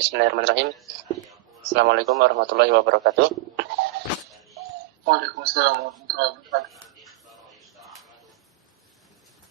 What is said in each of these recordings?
Bismillahirrahmanirrahim. Assalamualaikum warahmatullahi wabarakatuh. Waalaikumsalam warahmatullahi wabarakatuh.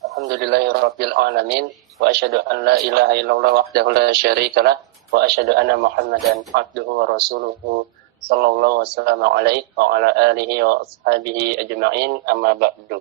Alhamdulillahirabbil alamin wa asyhadu an la ilaha illallah wahdahu la syarikalah wa asyhadu anna Muhammadan abduhu wa rasuluhu sallallahu wasallam alaihi wa ala alihi wa ashabihi ajma'in amma ba'du.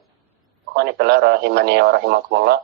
Ikhwani fillah rahimani wa rahimakumullah.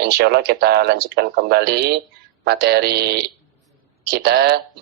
Insyaallah kita lanjutkan kembali materi kita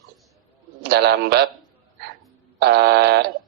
dalam bab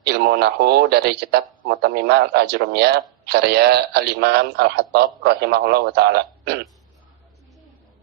ilmu nahu dari kitab Mutammimah al-Ajrumiyah karya Al-Imam Al-Hattab rahimahullah ta'ala.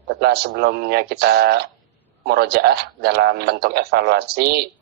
Setelah sebelumnya kita murojaah dalam bentuk evaluasi,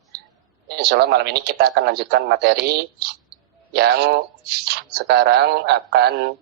insyaallah malam ini kita akan lanjutkan materi yang sekarang akan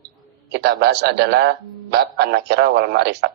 kita bahas adalah bab an-nakirah wal ma'rifat.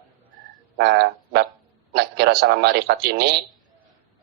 Nah, bab nakirah sama ma'rifat ini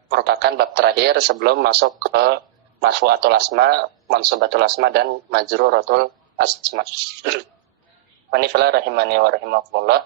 merupakan bab terakhir sebelum masuk ke marfu'atul asma, mansubatul asma, dan majruratul asma. Manifillah rahimani wa rahimakumullah.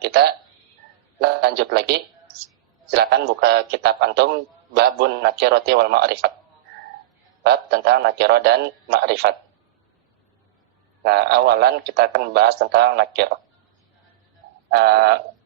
Kita lanjut lagi. Silakan buka kitab antum, babun nakirati wal ma'rifat. Bab tentang nakirah dan ma'rifat. Nah, awalan kita akan bahas tentang nakirah.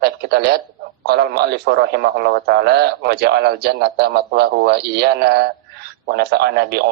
Kita lihat qala al-mu'allif rahimahullahu ta'ala wa ja'ala al-jannata matwahu wa iyana wa nafa'ana bi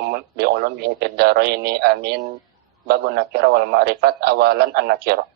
ulumihi fid dharaini amin. Babun nakirah wal ma'rifat. Awalan an-nakirah.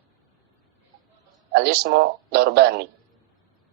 Al-ismu darbani.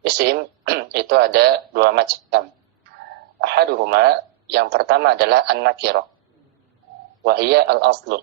Isim itu ada dua macam. Ahaduhuma, yang pertama adalah an-nakirah. Wa hiya al-aslu.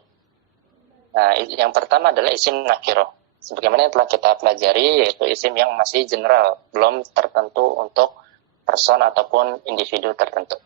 Nah, yang pertama adalah isim nakirah. Sebagaimana yang telah kita pelajari, yaitu isim yang masih general, belum tertentu untuk person ataupun individu tertentu.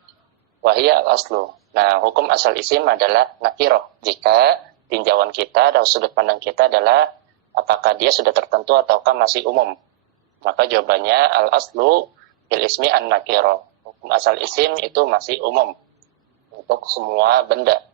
Wahia al-aslu. Nah, hukum asal isim adalah nakirah. Jika tinjauan kita atau sudut pandang kita adalah apakah dia sudah tertentu ataukah masih umum. Maka jawabannya al-aslu fil ismi an-nakirah. Hukum asal isim itu masih umum untuk semua benda.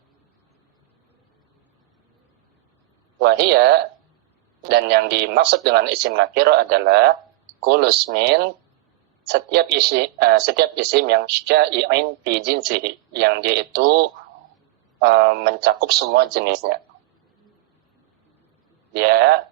Wahia, dan yang dimaksud dengan isim nakirah adalah kulusmin, setiap isim yang syai'in fi jinsihi, yang dia itu mencakup semua jenisnya. Dia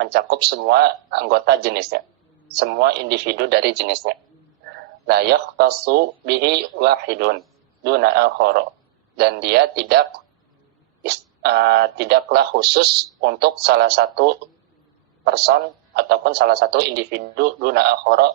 mencakup semua anggota jenisnya, semua individu dari jenisnya. La yakhtassu bihi wahidun duna akhara, dan dia tidaklah khusus untuk salah satu person ataupun salah satu individu duna akhara,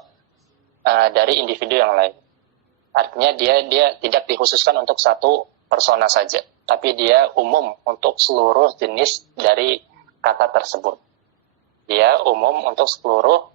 dari individu yang lain. Artinya dia tidak dikhususkan untuk satu persona saja, tapi dia umum untuk seluruh jenis dari kata tersebut. Dia umum untuk seluruh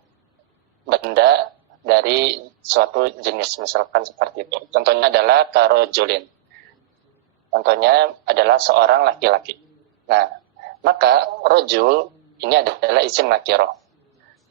benda dari suatu jenis, misalkan seperti itu. Contohnya adalah karojulin. Contohnya adalah seorang laki-laki. Nah, maka rojul ini adalah isim nakirah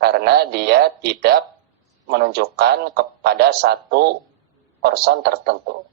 karena dia tidak menunjukkan kepada satu person tertentu,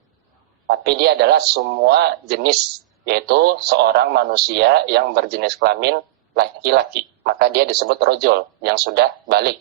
tapi dia adalah semua jenis, yaitu seorang manusia yang berjenis kelamin laki-laki, maka dia disebut rojul yang sudah balik.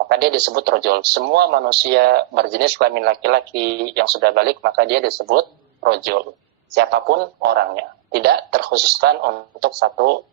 Maka dia disebut rojul. Semua manusia berjenis kelamin laki-laki yang sudah balik, maka dia disebut rojul. Siapapun orangnya, tidak terkhususkan untuk satu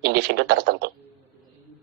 individu tertentu.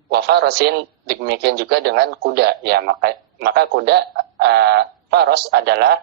Wa farasin, demikian juga dengan kuda. Ya, maka kuda, faros adalah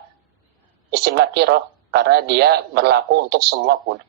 isim nakirah karena dia berlaku untuk semua kuda.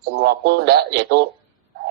Semua kuda yaitu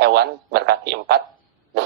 hewan berkaki 4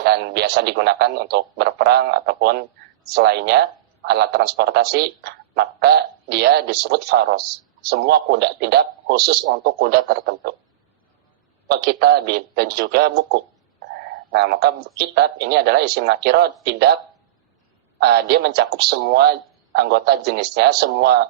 dan biasa digunakan untuk berperang ataupun selainnya, alat transportasi, maka dia disebut faros. Semua kuda, tidak khusus untuk kuda tertentu. Kitabin, dan juga buku. Nah, maka kitab ini adalah isim nakirah, tidak dia mencakup semua anggota jenisnya,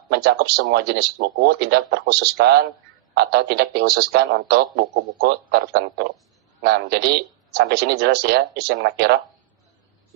mencakup semua jenis buku, tidak terkhususkan atau tidak dikhususkan untuk buku-buku tertentu. Nah, jadi sampai sini jelas ya isim nakirah,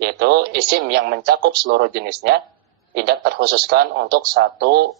yaitu isim yang mencakup seluruh jenisnya, tidak terkhususkan untuk satu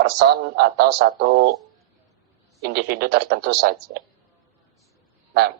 person atau satu individu tertentu saja. Nah,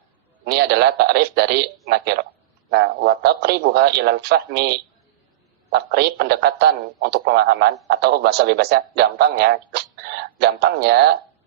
ini adalah takrif dari nakirah. Nah, wa taqribuha ilal fahmi takrib pendekatan untuk pemahaman, atau bahasa bebasnya gampangnya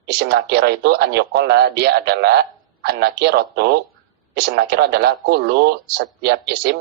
isim nakiro itu an yuqala, dia adalah an nakiratu, isim nakiro adalah kullu, setiap isim,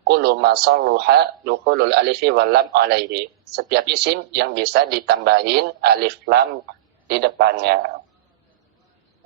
kullu ma salluha dukhulul alifi wal lam alaihi, setiap isim yang bisa ditambahin alif lam di depannya.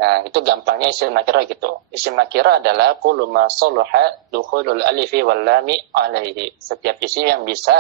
Nah, itu gampangnya isim nakiro gitu. Isim nakiro adalah kullu ma salluha dukhulul alifi wal lami alaihi, setiap isim yang bisa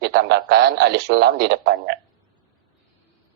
ditambahkan alif lam di depannya.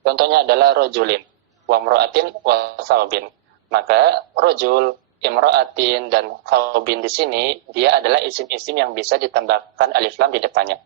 Contohnya adalah rojulin, wa mro'atin, wa thawbin. Maka rojul, imro'atin, dan thawbin di sini, dia adalah isim-isim yang bisa ditambahkan alif lam di depannya.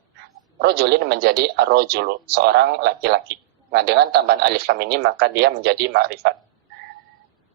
Rojulin menjadi ar-rojulu, seorang laki-laki. Nah, dengan tambahan alif lam ini, maka dia menjadi ma'rifat.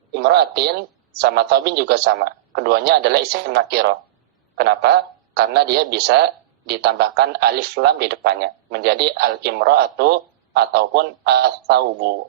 Imro'atin sama thawbin juga sama. Keduanya adalah isim nakiro. Kenapa? Karena dia bisa ditambahkan alif lam di depannya. Menjadi al-imro'atu ataupun al-thawbu.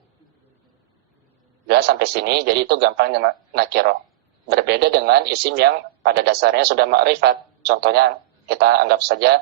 Sudah sampai sini, jadi itu gampangnya nakiro. Berbeda dengan isim yang pada dasarnya sudah ma'rifat. Contohnya, kita anggap saja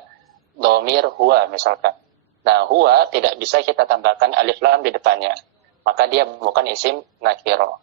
domir huwa misalkan. Nah, huwa tidak bisa kita tambahkan alif lam di depannya. Maka dia bukan isim nakiro.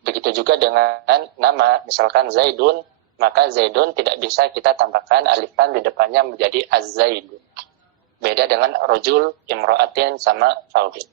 Begitu juga dengan nama, misalkan Zaidun, maka Zaidun tidak bisa kita tambahkan alif lam di depannya menjadi az-Zaid. Beda dengan rojul, imro'atin, sama thawbin.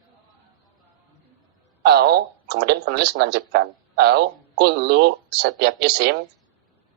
Au, kemudian penulis melanjutkan. Au, kullu, setiap isim,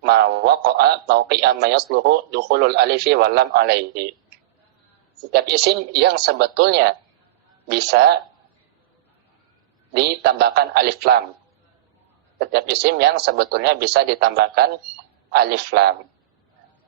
ma waqa'a mawqi'a ma yasluhu dukhulul alifi wal lam alaihi. Setiap isim yang sebetulnya bisa ditambahkan alif lam. Setiap isim yang sebetulnya bisa ditambahkan alif lam.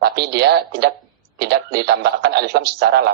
Tapi dia tidak ditambahkan alif lam secara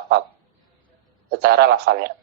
lafalnya.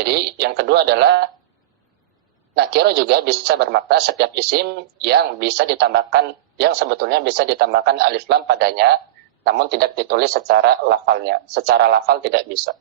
Jadi yang kedua adalah nakiro juga bisa bermakna setiap isim yang bisa ditambahkan, yang sebetulnya bisa ditambahkan alif lam padanya, namun tidak ditulis secara lafalnya. Secara lafal tidak bisa.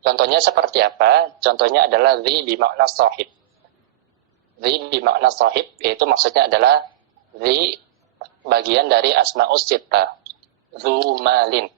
Contohnya seperti apa? Contohnya adalah dhi bimakna sahib. Dhi bimakna sahib, yaitu maksudnya adalah dhi bagian dari asma'us sittah. Dzu malin.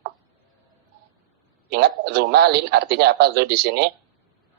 Ingat, dzu malin artinya apa? Dzu di sini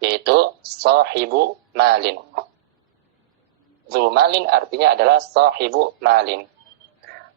yaitu sahibu malin. Dzu malin artinya adalah sahibu malin.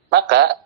Maka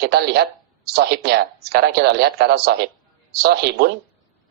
kita lihat sahibnya. Sekarang kita lihat kata sahib. Sahibun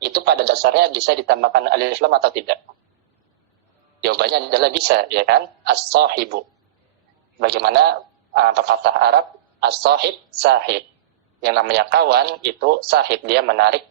itu pada dasarnya bisa ditambahkan alif lam atau tidak? Jawabannya adalah bisa, ya kan? As-sahibu. Bagaimana pepatah Arab, as-sahib, sahib. Yang namanya kawan itu sahib, dia menarik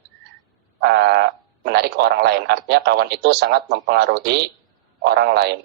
orang lain. Artinya kawan itu sangat mempengaruhi orang lain.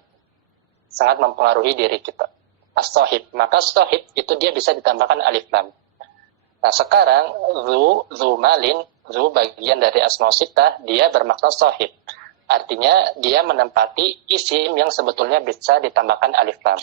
Sangat mempengaruhi diri kita. As-sahib, maka sahib itu dia bisa ditambahkan alif lam. Nah, sekarang dzu malin, dzu bagian dari asma sittah, dia bermakna sahib. Artinya dia menempati isim yang sebetulnya bisa ditambahkan alif lam.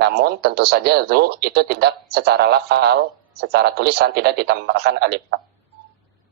Namun tentu saja dzu itu tidak secara lafal, secara tulisan tidak ditambahkan alif lam.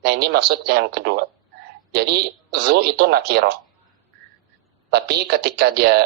Nah, ini maksud yang kedua. Jadi dzu itu nakiro. Tapi ketika dia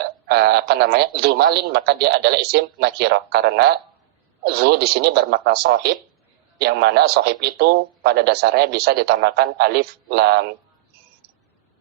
dzu malin, maka dia adalah isim nakiro karena dzu di sini bermakna sahib, yang mana sahib itu pada dasarnya bisa ditambahkan alif lam.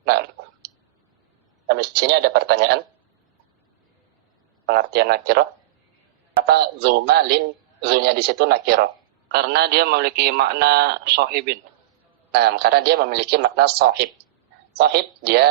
Nah, di sini ada pertanyaan. Pengertian nakiro. Apa dzu malin, dzu-nya di situ nakiro? Karena dia memiliki makna sahibin. Nah, karena dia memiliki makna sahib. Sahib dia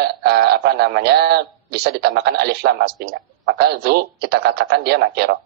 bisa ditambahkan alif lam aslinya. Maka dzu kita katakan dia nakiro.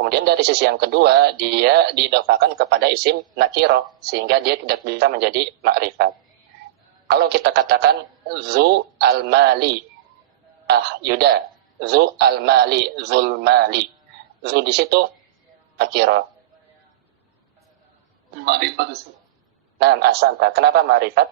Kemudian dari sisi yang kedua, dia diidhofahkan kepada isim nakiro sehingga dia tidak bisa menjadi ma'rifat. Kalau kita katakan dzu al-mali, Yuda, dzu al-mali, dzul mali. Dzu di situ nakiro. Ma'rifat itu. Nah, asanta. Kenapa ma'rifat?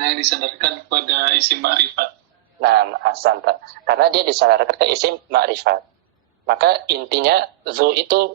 Nah, yang disandarkan kepada isim ma'rifat. Nah, asanta. Karena dia disandarkan ke isim ma'rifat. Maka intinya dzu itu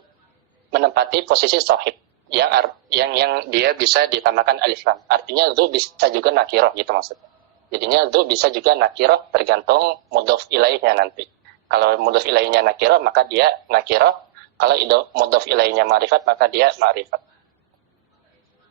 menempati posisi sahib yang dia bisa ditambahkan alif lam. Artinya dzu bisa juga nakiroh gitu maksudnya. Jadinya dzu bisa juga nakiroh tergantung mudhof ilaihnya nanti. Kalau mudhof ilaihnya nakiroh, maka dia nakiroh. Kalau mudhof ilainya ma'rifat, maka dia ma'rifat.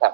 Nah,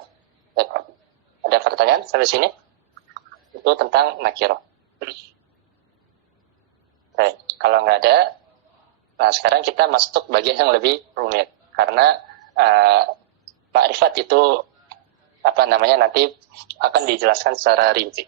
ada pertanyaan sampai sini? Itu tentang nakirah. Baik, kalau nggak ada, nah sekarang kita masuk bagian yang lebih rumit. Karena ma'rifat itu nanti akan dijelaskan secara rinci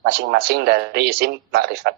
masing-masing dari isim ma'rifat.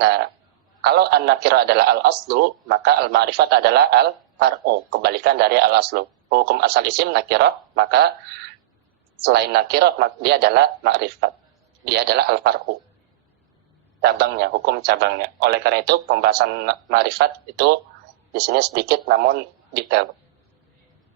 Nah, kalau an-nakirah adalah al-aslu, maka al-ma'rifat adalah al-far'u, kebalikan dari al-aslu. Hukum asal isim nakirah, maka selain nakirah dia adalah ma'rifat. Dia adalah al-far'u, cabangnya, hukum cabangnya. Oleh karena itu pembahasan ma'rifat itu di sini sedikit namun detail.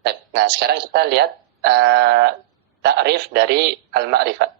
Nah, sekarang kita lihat ta'rif dari al-ma'rifat.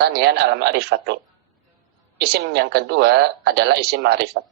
Tanian al-ma'rifatu. Isim yang kedua adalah isim ma'rifat.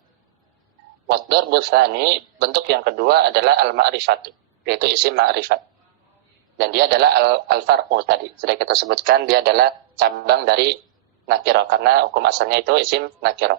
Wad-darbu tsani, bentuk yang kedua adalah al-ma'rifatu, yaitu isim ma'rifat. Dan dia adalah al-far'u tadi. Sudah kita sebutkan dia adalah cabang dari nakirah, karena hukum asalnya itu isim nakirah.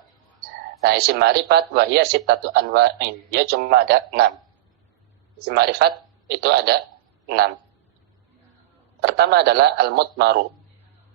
Nah, isim ma'rifat wa hiya sittatu anwa'in. Dia cuma ada 6. Isim ma'rifat itu ada 6. Pertama adalah al-mutmaru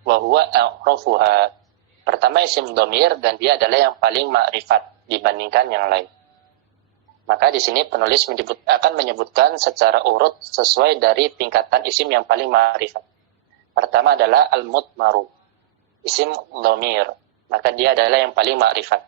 wa huwa a'rafuha. Pertama isim dhamir dan dia adalah yang paling ma'rifat dibandingkan yang lain. Maka di sini penulis akan menyebutkan secara urut sesuai dari tingkatan isim yang paling ma'rifat. Pertama adalah al-mutmaru, isim dhamir, maka dia adalah yang paling ma'rifat.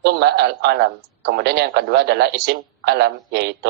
Tsumma al-alam. Kemudian yang kedua adalah isim alam, yaitu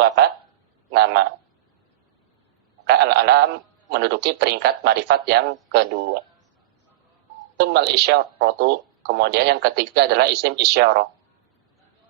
nama. Maka al-alam menduduki peringkat ma'rifat yang kedua. Tsummal isyaratu. Kemudian yang ketiga adalah isim isyarah.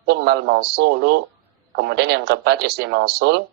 Tsummal mausulu. Kemudian yang keempat isim mausul.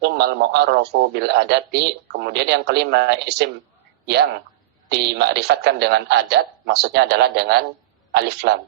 Tsummal mu'arrafu bil adati. Kemudian yang kelima isim yang dimakrifatkan dengan adat, maksudnya adalah dengan alif lam.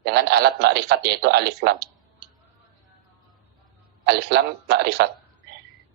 Dengan alat makrifat yaitu alif lam. Alif lam makrifat.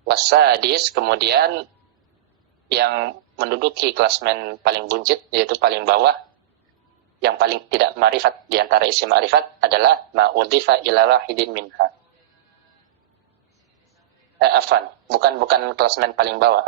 Wasadis, kemudian yang menduduki klasmen paling buncit, yaitu paling bawah, yang paling tidak ma'rifat di antara isim ma'rifat adalah ma'udhifa ila wahidin minha. Bukan klasmen paling bawah,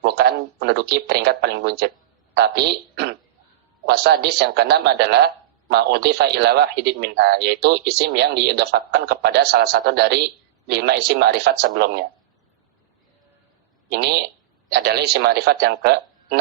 bukan menduduki peringkat paling buncit. Tapi wasadis yang keenam adalah ma'udhifa ila wahidin minha, yaitu isim yang diidhafakan kepada salah satu dari 5 isim ma'rifat sebelumnya. Ini adalah isim ma'rifat yang ke-6.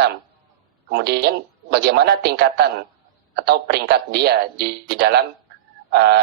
Kemudian bagaimana tingkatan atau peringkat dia di dalam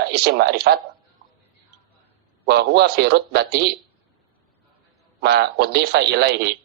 isim ma'rifat? Wa huwa fi rutbati ma udhifa ilaihi.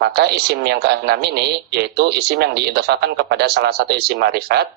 Maka isim yang ke-6 ini, yaitu isim yang diidhafakan kepada salah satu isim ma'rifat,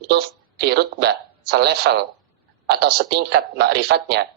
itu fi rutbah, selevel atau setingkat ma'rifatnya,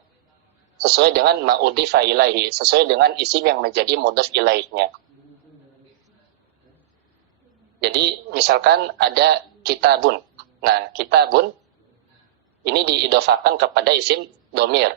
sesuai dengan ma'udhifa ilaihi, sesuai dengan isim yang menjadi mudhaf ilaihnya. Jadi misalkan ada kitabun. Nah, kitabun ini diidhafakan kepada isim dhamir.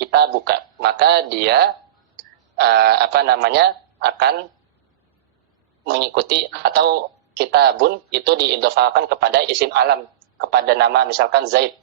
Kita buka, maka dia akan mengikuti, atau kitabun itu diidhafakan kepada isim alam, kepada nama, misalkan Zaid.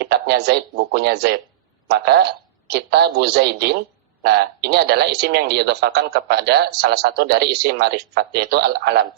Kitabnya Zaid, bukunya Zaid. Maka Kitabu Zaidin, nah ini adalah isim yang diidhafakan kepada salah satu dari isim ma'rifat, yaitu al-alam.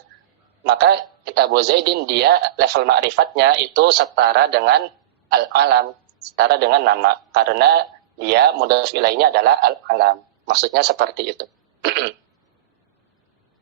Maka Kitabu Zaidin dia level ma'rifatnya itu setara dengan al-alam, setara dengan nama, karena dia mudhaf ilainya adalah al-alam. Maksudnya seperti itu.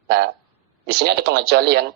Nah, di sini ada pengecualian,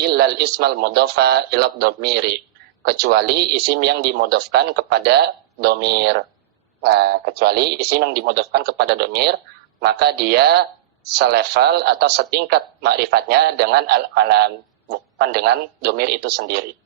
illal ismal mudhafa ila dhamiri, kecuali isim yang dimudhafkan kepada dhamir. Nah, kecuali isim yang dimudhafkan kepada dhamir, maka dia selevel atau setingkat ma'rifatnya dengan al-alam, bukan dengan dhamir itu sendiri.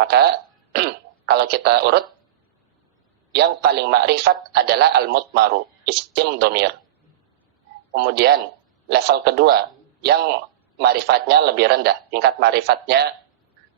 Maka kalau kita urut, yang paling ma'rifat adalah al-mutmaru, isim dhamir. Kemudian level kedua, yang ma'rifatnya lebih rendah, tingkat ma'rifatnya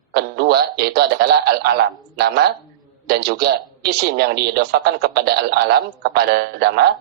kedua, yaitu adalah al-alam, nama, dan juga isim yang diidhafakan kepada al-alam, kepada nama,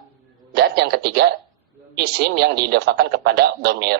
dan yang ketiga isim yang diidhafakan kepada dhamir.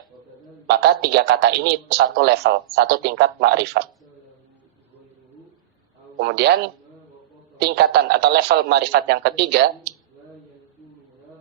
Maka 3 kata ini satu level, satu tingkat ma'rifat. Kemudian tingkatan atau level ma'rifat yang ketiga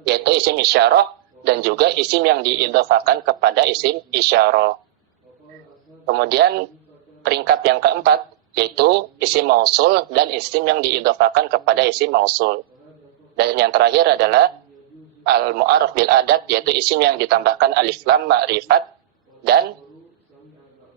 yaitu isim isyarah dan juga isim yang diidhafakan kepada isim isyarah. Kemudian peringkat yang keempat yaitu isim mausul dan isim yang diidhafakan kepada isim mausul. Dan yang terakhir adalah al-mu'arraf bil adat, yaitu isim yang ditambahkan alif lam ma'rifat dan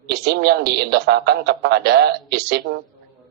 isim yang diidhafakan kepada isim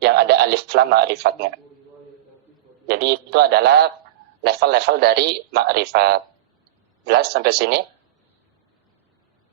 yang ada alif lam ma'rifatnya. Jadi itu adalah level-level dari ma'rifat. Jelas sampai sini?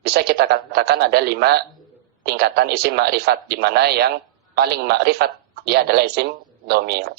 Bisa kita katakan ada 5 tingkatan isim ma'rifat, di mana yang paling ma'rifat dia adalah isim dhamir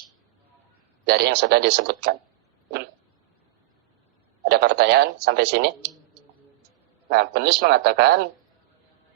dari yang sudah disebutkan. Ada pertanyaan sampai sini? Nah, penulis mengatakan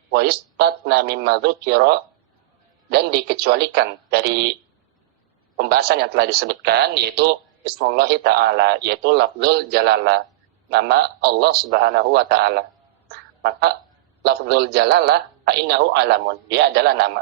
wa yustatna mimma dzukira, dan dikecualikan dari pembahasan yang telah disebutkan, yaitu Ismullahi ta'ala, yaitu lafzul jalalah, nama Allah subhanahu wa ta'ala. Maka lafzul jalalah fa'innahu alamun, dia adalah nama.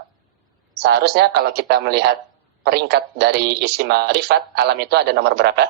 Seharusnya kalau kita melihat peringkat dari isim ma'rifat, alam itu ada nomor berapa?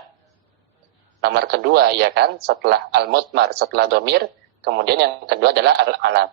Nomor kedua, ya kan? Setelah al-mudmar, setelah domir, kemudian yang kedua adalah al-alam.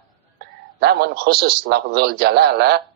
Namun khusus lafzul jalalah,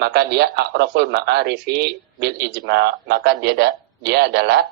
maka dia a'raful ma'arifi bil ijma', maka dia adalah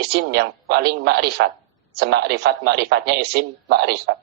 isim yang paling ma'rifat. Semakrifatnya isim ma'rifat.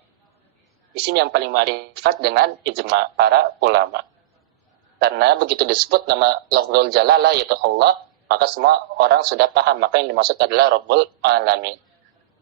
Isim yang paling ma'rifat dengan ijma' para ulama. Karena begitu disebut nama lafzul jalalah yaitu Allah, maka semua orang sudah paham, maka yang dimaksud adalah Rabbul Alamin.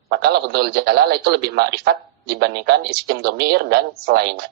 Maka lafzul jalalah itu lebih ma'rifat dibandingkan isim dhamir dan selainnya.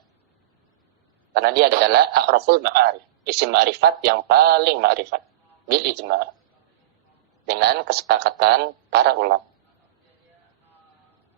Karena dia adalah a'raful ma'arif, isim ma'rifat yang paling ma'rifat bil ijma', dengan kesepakatan para ulama.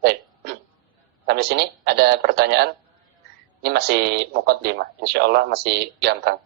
Baik. Sampai sini ada pertanyaan? Ini masih muqaddimah, insyaallah masih gampang.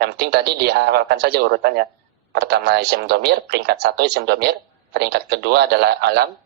Yang penting tadi dihafalkan saja urutannya. Pertama isim dhamir, peringkat 1 isim dhamir, peringkat kedua adalah alam,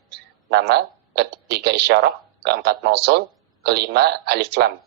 nama, ketiga isyarah, keempat mausul, kelima alif lam.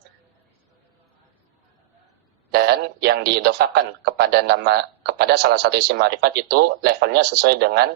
Dan yang diidhafakan kepada nama, kepada salah satu isim ma'rifat itu levelnya sesuai dengan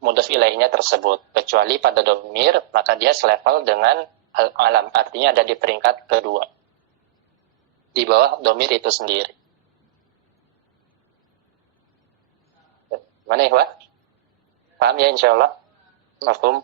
mudhaf ilaihnya tersebut. Kecuali pada dhamir, maka dia selevel dengan al-alam, artinya ada di peringkat kedua, di bawah dhamir itu sendiri. Mana ya, paham ya insyaallah? Mafhum?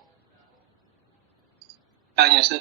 Tanya, Ustaz.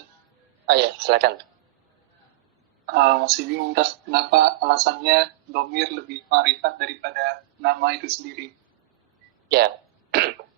Ya, silakan. Masih bingung, Ustaz, kenapa alasannya domir lebih ma'rifat daripada nama itu sendiri? Ya,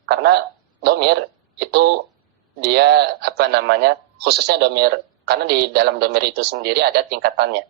karena domir itu dia khususnya domir, karena di dalam domir itu sendiri ada tingkatannya.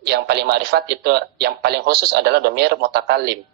Yang paling ma'rifat itu, yang paling khusus adalah domir mutakallim,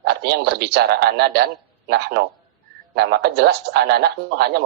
artinya yang berbicara, ana dan nahnu. Nah, maka jelas ana nahnu hanya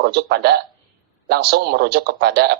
langsung merujuk kepada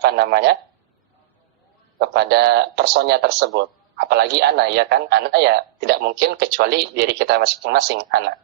kepada personnya tersebut. Apalagi ana, ya kan? Ana ya tidak mungkin kecuali diri kita masing-masing, ana.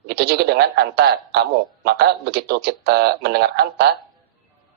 Begitu juga dengan anta, kamu. Maka begitu kita mendengar anta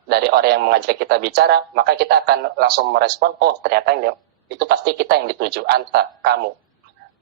dari orang yang mengajak kita bicara, maka kita akan langsung merespon, oh ternyata itu pasti kita yang dituju, anta, kamu.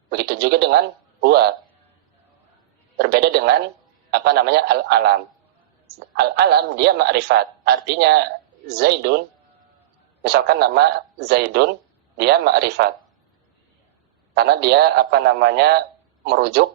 Begitu juga dengan huwa. Berbeda dengan al-alam. Al-alam dia ma'rifat, artinya Zaidun, misalkan nama Zaidun, dia ma'rifat. Karena dia merujuk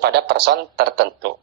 pada person tertentu.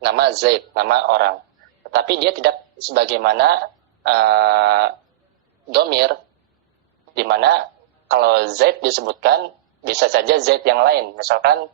Nama Zaid, nama orang. Tetapi dia tidak sebagaimana domir, di mana kalau Zaid disebutkan bisa saja Zaid yang lain. Misalkan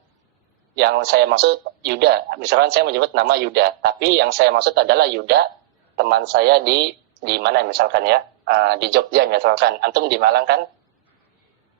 yang saya maksud Yuda, misalkan saya menyebut nama Yuda, tapi yang saya maksud adalah Yuda, teman saya di mana misalkan ya, di Jogja misalkan, antum di Malang kan.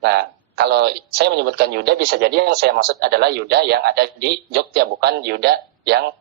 Nah, kalau saya menyebutkan Yuda, bisa jadi yang saya maksud adalah Yuda yang ada di Jogja, bukan Yuda yang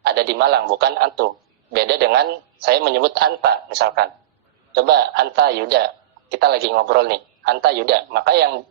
ada di Malang, bukan antum. Beda dengan saya menyebut anta misalkan. Coba anta Yuda, kita lagi ngobrol nih, anta Yuda, maka yang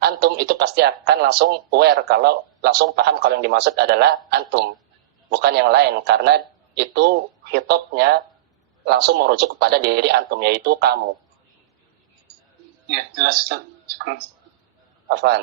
antum itu pasti akan langsung aware, kalau langsung paham kalau yang dimaksud adalah antum, bukan yang lain, karena itu hitopnya langsung merujuk kepada diri antum, yaitu kamu. Ya, jelas, Ustaz. Syukran. Afwan.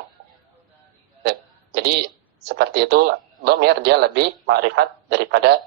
Jadi seperti itu, domir dia lebih ma'rifat daripada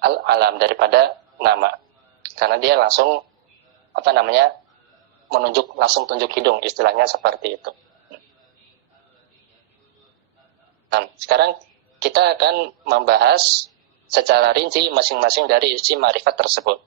al-alam, daripada nama. Karena dia langsung menunjuk, langsung tunjuk hidung, istilahnya seperti itu. Nah, sekarang kita akan membahas secara rinci masing-masing dari isim ma'rifat tersebut.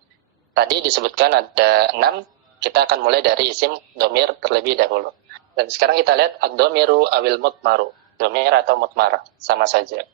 Tadi disebutkan ada 6, kita akan mulai dari isim domir terlebih dahulu. Dan sekarang kita lihat ad-domiru awil mutmaru. Domir atau mutmar, sama saja.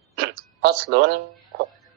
Faslun,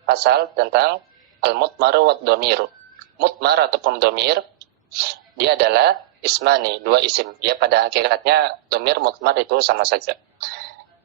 pasal tentang al-mutmaru wa domiru. Mutmar ataupun domir, dia adalah ismani, 2 isim. Ya, pada hakikatnya domir mutmar itu sama saja.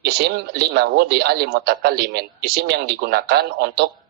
Isim lima wudi'a li mutakallimin. Isim yang digunakan untuk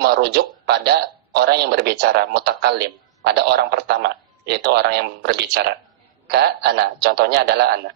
merujuk pada orang yang berbicara, mutakallim, pada orang pertama, yaitu orang yang berbicara. Ka ana, contohnya adalah ana.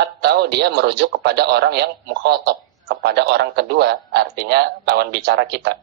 Atau dia merujuk kepada orang yang mukhatab, kepada orang kedua, artinya lawan bicara kita.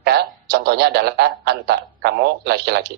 Ka, contohnya adalah anta, kamu laki-laki.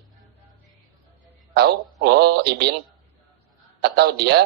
Atau dia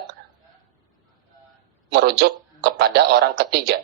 merujuk kepada orang ketiga,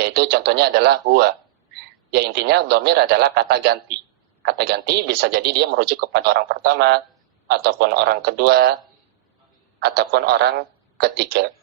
yaitu contohnya adalah huwa. Ya, intinya domir adalah kata ganti. Kata ganti bisa jadi dia merujuk kepada orang pertama, ataupun orang kedua, ataupun orang ketiga.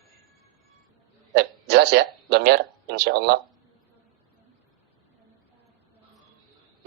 Jelas ya, domir, insyaallah.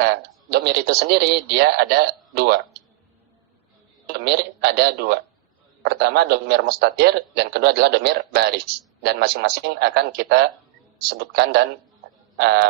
Nah, domir itu sendiri dia ada 2. Domir ada 2. Pertama domir mustatir, dan kedua adalah domir baris. Dan masing-masing akan kita sebutkan dan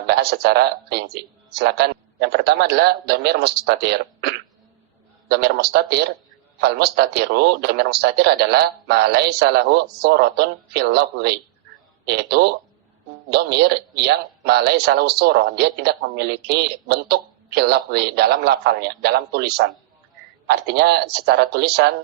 bahas secara rinci. Silakan. Yang pertama adalah domir mustatir. Domir mustatir, fal mustatiru, domir mustatir adalah ma laisa lahu suratun fil lafzi. Yaitu domir yang ma laisa lahu surah, dia tidak memiliki bentuk fil lafzi, dalam lafalnya, dalam tulisan. Artinya secara tulisan,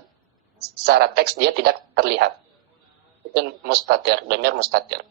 secara teks dia tidak terlihat. Itu mustatir, domir mustatir.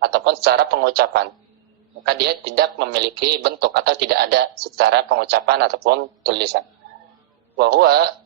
Ataupun secara pengucapan, maka dia tidak memiliki bentuk atau tidak ada secara pengucapan ataupun tulisan. Wahwa,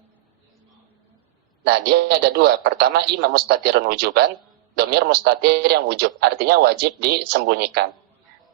nah dia ada 2. Pertama, imam mustatirun wujuban, domir mustatir yang wujub, artinya wajib disembunyikan,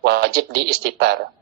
wajib diistitar,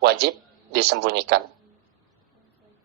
wajib disembunyikan.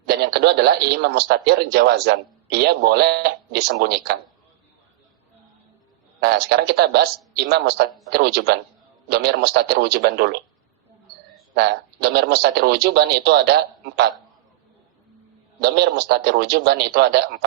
Dan yang kedua adalah imam mustatir jawazan, dia boleh disembunyikan. Nah, sekarang kita bahas imam mustatir wujuban, domir mustatir wujuban dulu. Nah, domir mustatir wujuban itu ada 4. Domir mustatir wujuban itu ada 4.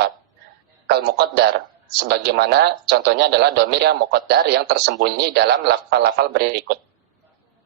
Kal muqaddar, sebagaimana contohnya adalah domir yang muqaddar yang tersembunyi dalam lafal-lafal berikut.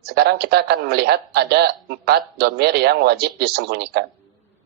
Sekarang kita akan melihat ada 4 domir yang wajib disembunyikan.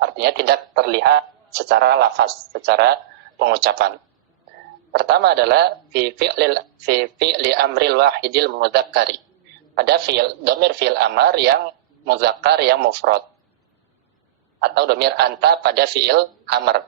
Artinya tidak terlihat secara lafaz, secara pengucapan. Pertama adalah fi fi'li amril wahidil mudzakkari. Pada domir fi'il amar yang mudzakkar yang mufrad. Atau domir anta pada fi'il amr.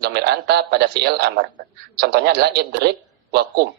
Domir anta pada fi'il amr. Contohnya adalah idrib wa kum.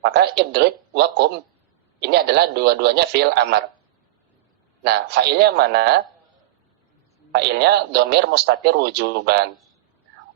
Maka idrib wa kum ini adalah dua-duanya fi'il amr. Nah, fa'ilnya mana? Fa'ilnya domir mustatir wujuban.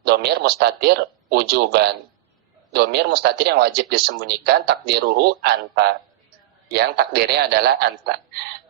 Domir mustatir wujuban. Domir mustatir yang wajib disembunyikan, takdiruhu anta. Yang takdirnya adalah anta.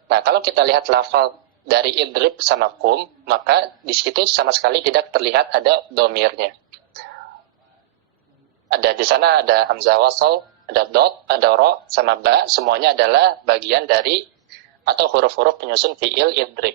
Nah, kalau kita lihat lafal dari idrib sama kum, maka di situ sama sekali tidak terlihat ada domirnya. Ada di sana ada hamzah wasal, ada dot, ada ro, sama ba, semuanya adalah bagian dari atau huruf-huruf penyusun fi'il idrib.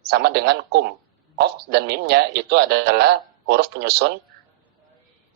Sama dengan kum. Qaf dan mimnya itu adalah huruf penyusun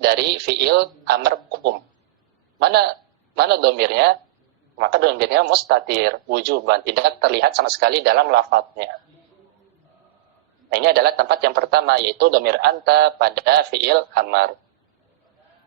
dari fi'il amr kum. Mana domirnya? Maka domirnya mustatir, wujuban, tidak terlihat sama sekali dalam lafadznya. Nah, ini adalah tempat yang pertama, yaitu domir anta pada fi'il amr.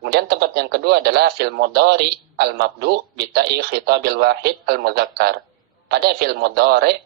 Kemudian tempat yang kedua adalah fil mudhari al-mabdu bita'i khitabil wahid al-mudzakkar. Pada fil mudhari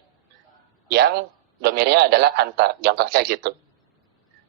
yang domirnya adalah anta, gampangnya gitu.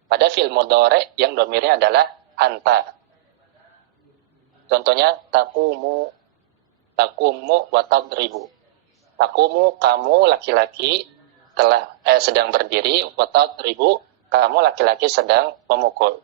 Pada fil mudhari yang domirnya adalah anta. Contohnya taqumu wa tadribu. Taqumu, kamu laki-laki telah sedang berdiri, wa tadribu, kamu laki-laki sedang memukul.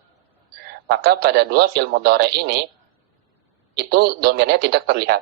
Maka pada dua fi'il mudhari ini itu domirnya tidak terlihat.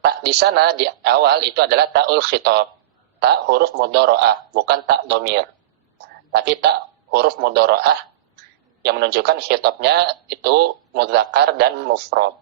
Tak di sana di awal itu adalah ta'ul khitab, tak huruf mudhari'ah, bukan tak domir. Tapi tak huruf mudhari'ah yang menunjukkan khitabnya itu mudzakkar dan mufrad.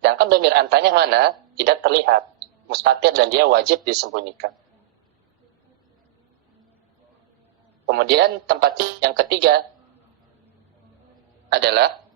Sedangkan domir antanya mana? Tidak terlihat, mustatir dan dia wajib disembunyikan. Kemudian tempat yang ketiga adalah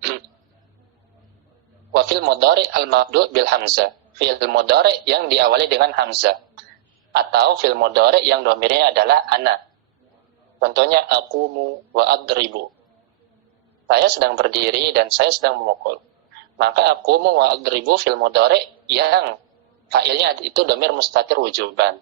wa fil mudhari al-mabdu' bil hamzah, fi'il mudhari yang diawali dengan hamzah, atau fi'il mudhari yang domirnya adalah ana. Contohnya aqumu wa adribu. Saya sedang berdiri dan saya sedang memukul. Maka aqumu wa adribu fi'il mudhari yang fa'ilnya itu domir mustatir wujuban.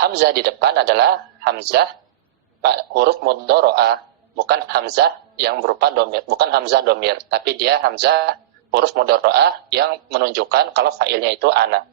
Hamzah di depan adalah hamzah huruf mudhari'ah, bukan hamzah yang berupa domir, bukan hamzah domir, tapi dia hamzah huruf mudhari'ah yang menunjukkan kalau fa'ilnya itu ana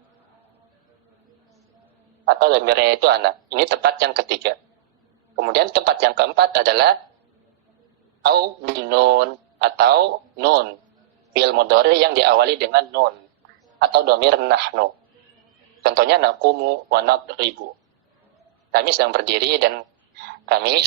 atau domirnya itu ana. Ini tempat yang ketiga. Kemudian tempat yang keempat adalah au bin nun atau nun, fi'il mudhari yang diawali dengan nun atau domir nahnu. Contohnya naqumu wa nadribu. Kami sedang berdiri dan kami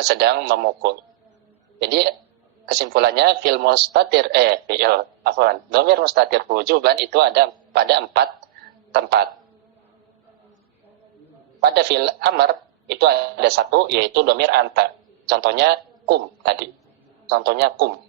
sedang memukul. Jadi kesimpulannya fi'il mustatir domir mustatir wujuban itu ada pada 4 tempat. Pada fi'il amr itu ada 1, yaitu domir anta. Contohnya kum tadi. Contohnya kum.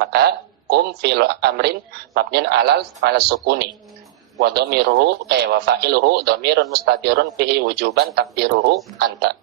Maka kum fi'il amrin mabniun ala sukuni. Wa domiruhu wa fa'iluhu domirun mustatirun fihi wujuban takdiruhu anta.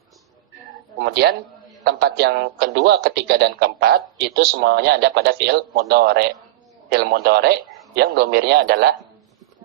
Kemudian tempat yang kedua, ketiga, dan keempat itu semuanya ada pada fi'il mudhari. Fi'il mudhari yang domirnya adalah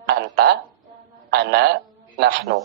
anta, ana, nahnu.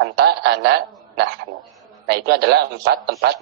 Anta, ana, nahnu. Nah, itu adalah 4 tempat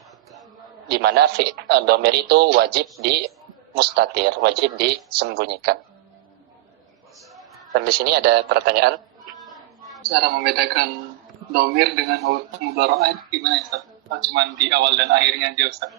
di mana domir itu wajib di mustatir, wajib disembunyikan. Sampai sini ada pertanyaan? Cara membedakan domir dengan huruf mudhari'ah gimana ya, Ustaz? Cuman di awal dan akhirnya aja, Ustaz.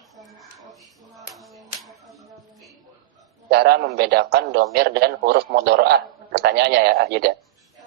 Cara membedakan domir dan huruf mudhari'ah. Pertanyaannya ya, Yuda.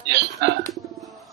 Ya.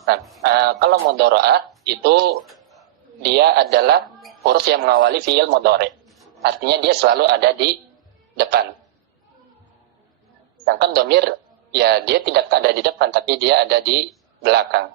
Nah, kalau mudhari'ah itu dia adalah huruf yang mengawali fi'il mudhari. Artinya dia selalu ada di depan. Sedangkan domir ya dia tidak ada di depan, tapi dia ada di belakang.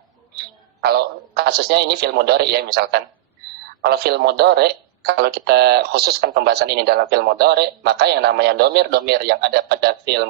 Kalau kasusnya ini fi'il mudhari ya misalkan. Kalau fi'il mudhari, kalau kita khususkan pembahasan ini dalam fi'il mudhari, maka yang namanya domir yang ada pada fi'il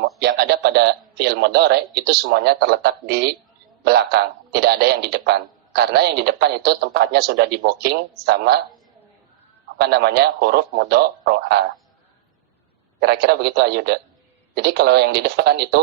mudhari itu semuanya terletak di belakang, tidak ada yang di depan. Karena yang di depan itu tempatnya sudah di booking sama huruf mudhari'ah. Kira-kira begitu Ayuda. Jadi kalau yang di depan itu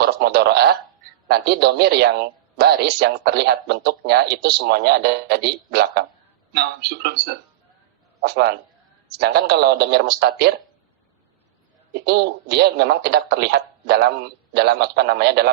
huruf mudhari'ah, nanti domir yang baris yang terlihat bentuknya itu semuanya ada di belakang. Nah, syukur Ustaz. Afwan. Sedangkan kalau domir mustatir itu dia memang tidak terlihat dalam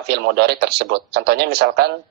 fi'il mudhari tersebut. Contohnya misalkan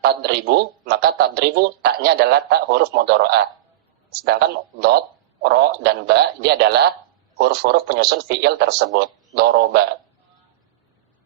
tadribu, maka tadribu taknya adalah tak huruf mudhari'ah. Sedangkan dot, ro dan ba dia adalah huruf-huruf penyusun fi'il tersebut. Doroba.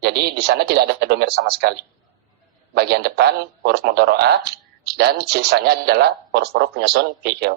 Jadi di sana tidak ada domir sama sekali. Bagian depan huruf mudhari'ah dan sisanya adalah huruf-huruf penyusun fi'il.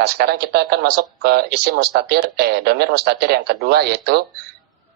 Nah, sekarang kita akan masuk ke isim mustatir, domir mustatir yang kedua, yaitu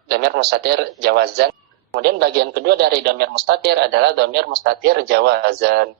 domir mustatir jawazan. Kemudian bagian kedua dari domir mustatir adalah domir mustatir jawazan.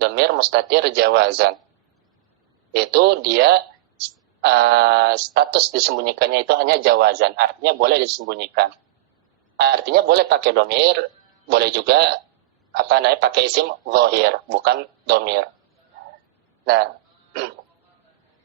Domir mustatir jawazan, yaitu dia status disembunyikannya itu hanya jawazan, artinya boleh disembunyikan. Artinya boleh pakai domir, boleh juga pakai isim zahir, bukan domir. Nah,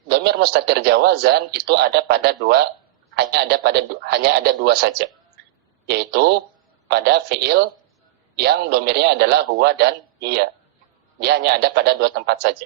domir mustatir jawazan itu hanya ada dua saja, yaitu pada fi'il yang domirnya adalah huwa dan hiya. Dia hanya ada pada 2 tempat saja,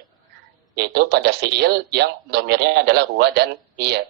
yaitu pada fi'il yang domirnya adalah huwa dan hiya.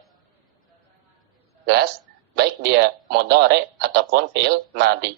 Jelas? Baik dia mudhari ataupun fi'il madhi.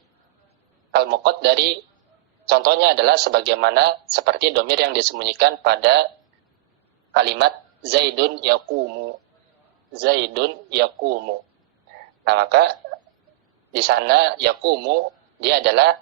Al-muqad dari contohnya adalah seperti domir yang disembunyikan pada kalimat Zaidun yaqumu. Zaidun yaqumu. Nah, maka di sana yaqumu dia adalah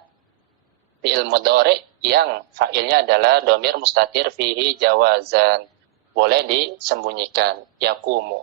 fi'il mudhari yang fa'ilnya adalah dhamir mustatir fihi jawazan. Boleh disembunyikan, yaqumu.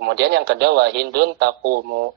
Kemudian yang kedua, Hindun taqumu.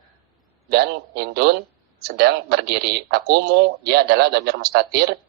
Dan Hindun sedang berdiri. Taqumu dia adalah dhamir mustatir,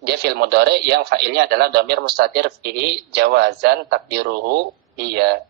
dia fi'il mudhari yang fa'ilnya adalah dhamir mustatir fihi jawazan takdiruhu iya.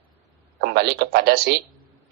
Kembali kepada si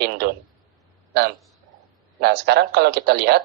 Hindun. Nah, sekarang kalau kita lihat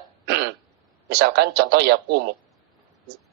misalkan contoh yaqumu.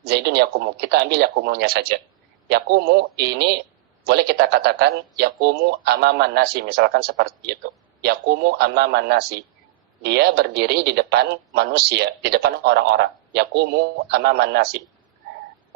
Zaidun yaqumu. Kita ambil yaqumunya saja. Yaqumu ini boleh kita katakan yaqumu amaman nasi, misalkan seperti itu. Yaqumu amaman nasi. Dia berdiri di depan manusia, di depan orang-orang. Yaqumu amaman nasi.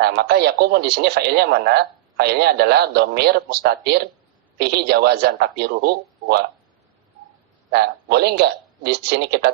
Nah, maka yaqumu di sini fa'ilnya mana? Fa'ilnya adalah dhamir mustatir fihi jawazan takdiruhu wa. Nah, boleh enggak di sini kita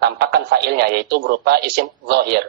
tampakkan fa'ilnya, yaitu berupa isim zahir?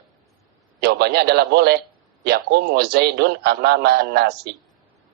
Jawabannya adalah boleh. Yaqumu Zaidun amaman nasi.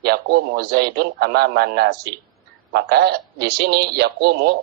Yaqumu Zaidun amaman nasi. Maka di sini yaqumu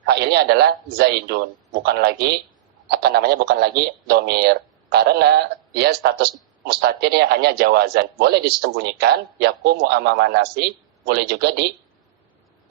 fa'ilnya adalah Zaidun, bukan lagi dhamir. Karena dia status mustatirnya hanya jawazan. Boleh disembunyikan yaqumu amaman nasi, boleh juga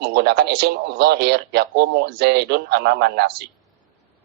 menggunakan isim zahir, yaqumu Zaidun amaman nasi.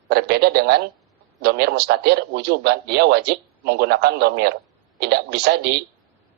Berbeda dengan dhamir mustatir wujuban, dia wajib menggunakan dhamir. Tidak bisa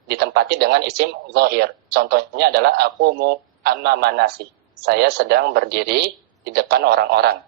ditempati dengan isim zahir. Contohnya adalah aqumu amaman nasi. Saya sedang berdiri di depan orang-orang.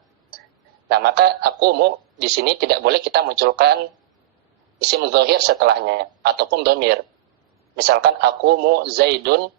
Nah, maka aqumu di sini tidak boleh kita munculkan isim zahir setelahnya ataupun dhamir. Misalkan aqumu Zaidun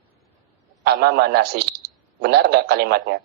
amaman nasi. Benar nggak kalimatnya?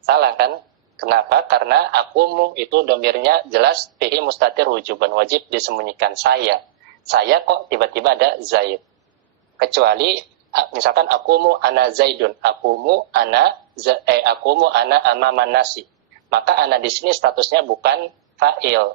Salah kan? Kenapa? Karena aqumu itu dhamirnya jelas fihi mustatir wujuban, wajib disembunyikan. Saya kok tiba-tiba ada Zaid. Kecuali misalkan aqumu ana Zaidun, aqumu ana amaman nasi. Maka ana di sini statusnya bukan fa'il,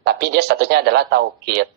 tapi dia statusnya adalah taukid.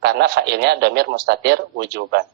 Karena fa'ilnya dhamir mustatir wujuban.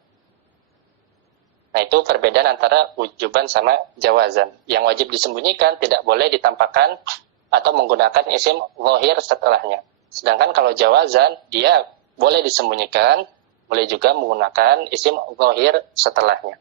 Nah, itu perbedaan antara wujuban sama jawazan. Yang wajib disembunyikan tidak boleh ditampakkan atau menggunakan isim zahir setelahnya. Sedangkan kalau jawazan, dia boleh disembunyikan, boleh juga menggunakan isim zahir setelahnya.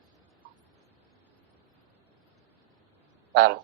Nah,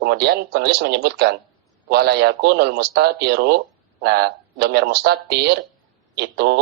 kemudian penulis menyebutkan wala yakunul mustatiru. Nah, dhamir mustatir itu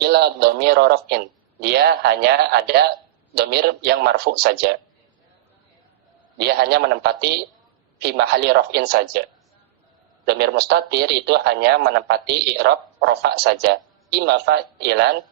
ila dhamir raf'in. Dia hanya ada dhamir yang marfu saja. Dia hanya menempati fi mahali raf'in saja. Dhamir mustatir itu hanya menempati i'rab rafa saja. Ima fa'ilan,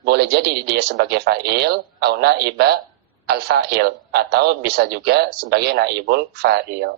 boleh jadi dia sebagai fa'il, au na'iba al-fa'il, atau bisa juga sebagai naibul fa'il.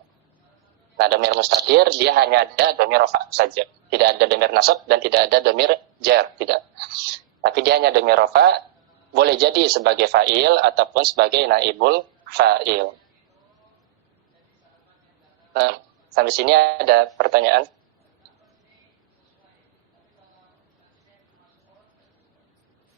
Nah, dhamir mustatir dia hanya ada dhamir rafa saja. Tidak ada dhamir nasab dan tidak ada dhamir jar, tidak. Tapi dia hanya dhamir rafa, boleh jadi sebagai fa'il ataupun sebagai naibul fa'il. Nah, sampai sini ada pertanyaan?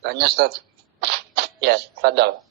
Tanya Ustaz. Ya, fadal.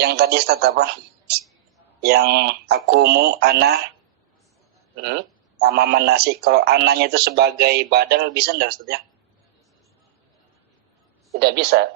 Yang tadi Ustaz apa? Yang akumu ana amaman nasi. Kalau ananya itu sebagai badal bisa enggak Ustaz ya? Tidak bisa.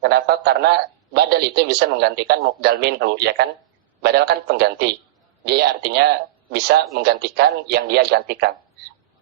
Kenapa? Karena badal itu bisa menggantikan mubdal minhu, ya kan? Badal kan pengganti. Dia artinya bisa menggantikan yang dia gantikan.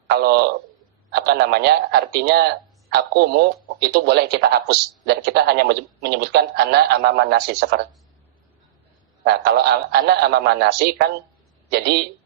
Kalau artinya akumu itu boleh kita hapus dan kita hanya menyebutkan ana amaman nasi seperti. Nah, kalau ana amaman nasi kan jadi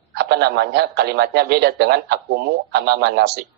kalimatnya beda dengan akumu amaman nasi.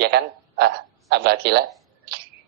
Ya kan? Abakila.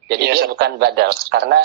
Jadi dia bukan badal, karena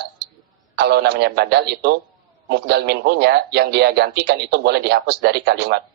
kalau namanya badal itu mubdal minhunya yang dia gantikan itu boleh dihapus dari kalimat.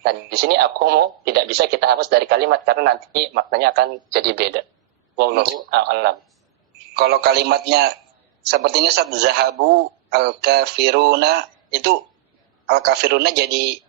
Nah, di sini akumu tidak bisa kita hapus dari kalimat karena nanti maknanya akan jadi beda. Wallahu a'lam. Kalau kalimatnya seperti ini Ustaz, zahabu al-kafiruna, itu al-kafiruna jadi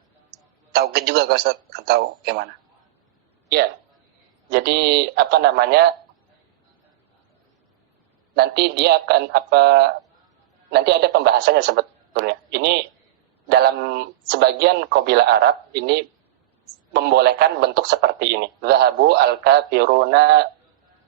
taukid juga Ustaz atau gimana? Ya. Jadi nanti dia akan nanti ada pembahasannya sebetulnya. Ini dalam sebagian qabilah Arab ini membolehkan bentuk seperti ini. Zahabu al-kafiruna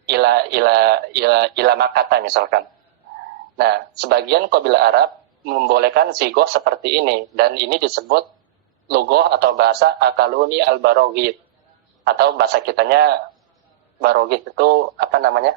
ila Makkah misalkan. Nah, sebagian qabilah Arab membolehkan sigoh seperti ini, dan ini disebut lugoh atau bahasa akaluni al-barogit, atau bahasa kitanya barogit itu apa namanya,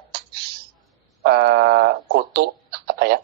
kutu apa ya,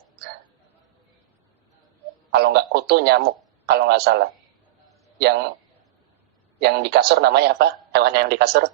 kalau nggak kutu nyamuk kalau nggak salah, yang di kasur namanya apa, hewan yang di kasur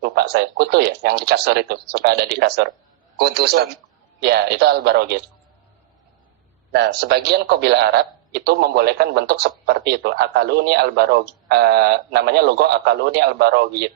lupa saya, kutu ya, yang di kasur itu suka ada di kasur, Kutu Ustaz. ya itu al-barogit. Nah, sebagian qabilah Arab itu membolehkan bentuk seperti itu, akaluni al-barogit, namanya logo akaluni al-barogit.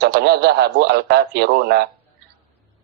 Contohnya zahabu al-kafiruna.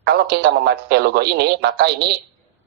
Kalau kita memakai logo ini, maka ini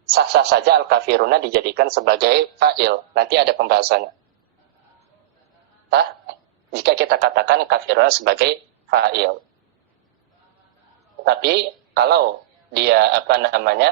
sah-sah saja al-kafiruna dijadikan sebagai fa'il. Nanti ada pembahasannya. Jika kita katakan kafiruna sebagai fa'il. Tapi kalau dia apa namanya,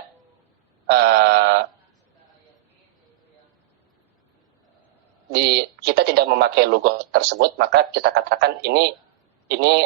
kita tidak memakai logo tersebut, maka kita katakan ini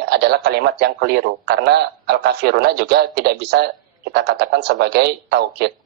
adalah kalimat yang keliru, karena al-kafiruna juga tidak bisa kita katakan sebagai taukid.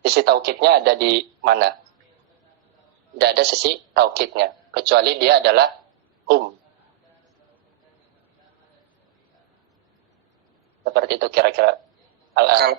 Sisi taukidnya ada di mana? Tidak ada sisi taukidnya, kecuali dia adalah seperti itu kira-kira.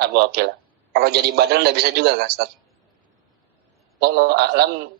Abu Akil. Kalau jadi badal nggak bisa juga kan Ustaz? Wallahu a'lam,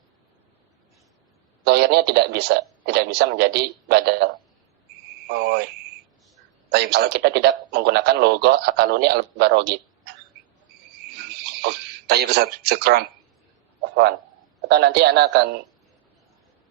dohirnya tidak bisa menjadi badal. Oh, iya. Kalau kita tidak menggunakan logo akaluni al-barogit. Oh, tayyib Ustaz, syukran. Atau nanti anak akan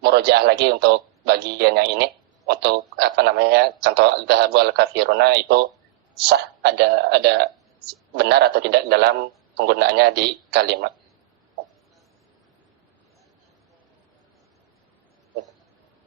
murojaah lagi untuk bagian yang ini, untuk apa namanya, contoh dhahabu al-kafiruna itu sah, ada benar atau tidak dalam penggunaannya di kalimat.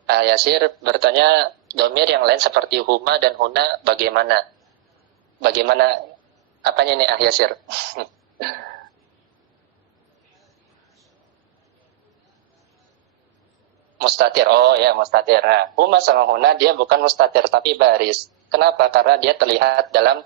Yasir bertanya, domir yang lain seperti huma dan huna bagaimana? Bagaimana apanya nih Yasir? Mustatir. Oh ya, mustatir. Nah, huma sama huna dia bukan mustatir tapi baris. Kenapa? Karena dia terlihat dalam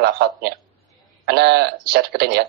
lafadznya. Ana share screen ya.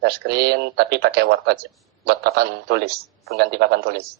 Share screen tapi pakai Word aja buat papan tulis, pengganti papan tulis.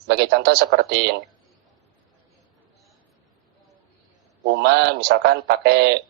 Sebagai contoh seperti ini. Huma misalkan pakai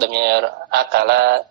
domir akala.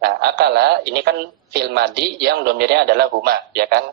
Nah, akala ini kan fi'il madi yang domirnya adalah huma, ya kan?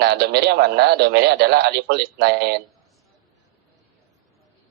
Nah, domirnya mana? Domirnya adalah aliful itsnain.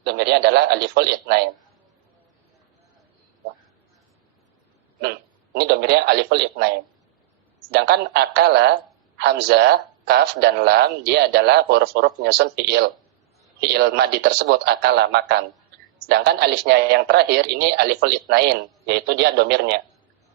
Domirnya adalah aliful itsnain. Ini domirnya aliful itsnain. Sedangkan akala, hamzah, kaf, dan lam, dia adalah huruf-huruf penyusun fi'il. Fi'il madi tersebut, akala, makan. Sedangkan alifnya yang terakhir, ini aliful itsnain, yaitu dia domirnya.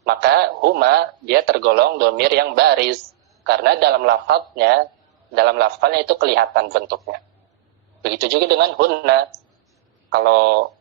Maka huma dia tergolong domir yang baris, karena dalam lafalnya itu kelihatan bentuknya. Begitu juga dengan hunna. Kalau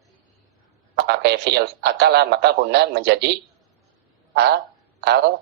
pakai fi'il akala, maka hunna menjadi akal.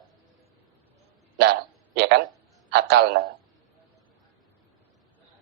Nah, ya kan? Akalna.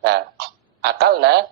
Nah, akalna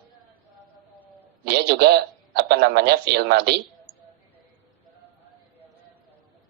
dia juga apa namanya fi'il madi.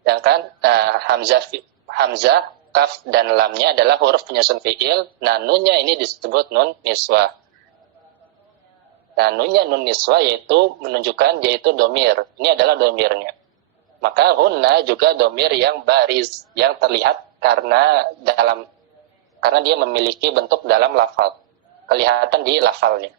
Sedangkan hamzah, kaf, dan lamnya adalah huruf penyusun fi'il. Nah, nunnya ini disebut nun niswah. Nah, nunnya nun niswah yaitu menunjukkan yaitu domir. Ini adalah domirnya. Maka hunna juga domir yang baris, yang terlihat karena dia memiliki bentuk dalam lafal. Kelihatan di lafalnya.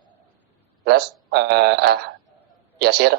Jelas, Yasir?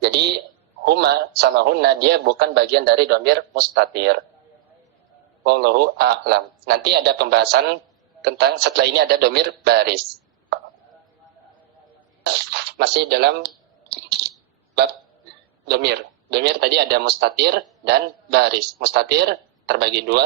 Jadi huma sama hunna dia bukan bagian dari domir mustatir. Wallahu a'lam. Nanti ada pembahasan tentang setelah ini ada domir baris. Masih dalam bab domir. Domir tadi ada mustatir dan baris. Mustatir terbagi dua,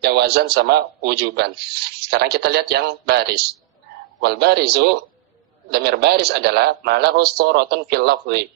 jawazan sama wujuban. Sekarang kita lihat yang baris. Wal barizu domir baris adalah malahu suratun fil lafzi,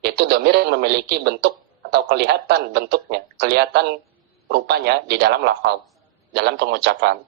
yaitu domir yang memiliki bentuk atau kelihatan bentuknya, kelihatan rupanya di dalam lafaz, dalam pengucapan.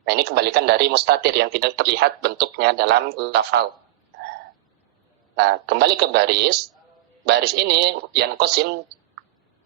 Nah, ini kebalikan dari mustatir yang tidak terlihat bentuknya dalam lafaz. Nah, kembali ke baris. Baris ini yang qasim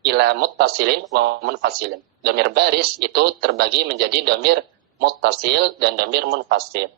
ila muttasilin wa munfasilin. Domir baris itu terbagi menjadi domir muttasil dan domir munfasil.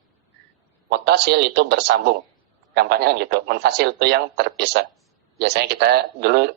Muttasil itu bersambung, gampangnya gitu. Munfasil itu yang terpisah. Biasanya kita dulu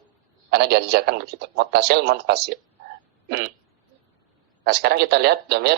karena diajarkan begitu. Muttasil, munfasil. Nah, sekarang kita lihat domir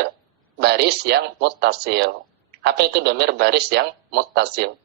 baris yang muttasil. Apa itu domir baris yang muttasil?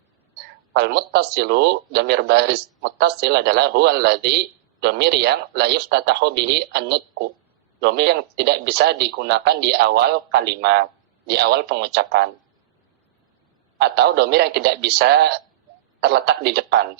Fal muttasilu, domir baris muttasil adalah huwal ladzi, domir yang la yuftatahu bihi an-nutqu. Domir yang tidak bisa digunakan di awal kalimat, di awal pengucapan. Atau domir yang tidak bisa terletak di depan.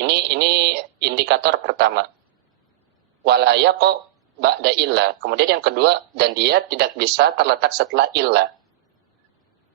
Ini indikator pertama. Wala yaqu ba'da illa. Kemudian yang kedua, dan dia tidak bisa terletak setelah illa.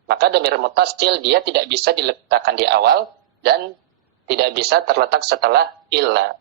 Maka domir muttasil dia tidak bisa diletakkan di awal dan tidak bisa terletak setelah illa.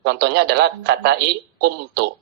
Contohnya adalah katai kumtu.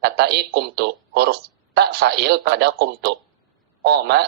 Katai kumtu. Huruf ta fa'il pada kumtu. Koma.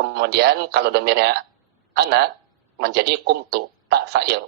Kemudian kalau domirnya ana menjadi kumtu. Ta fa'il.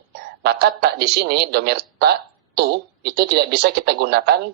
Maka tak di sini domir ta tu itu tidak bisa kita gunakan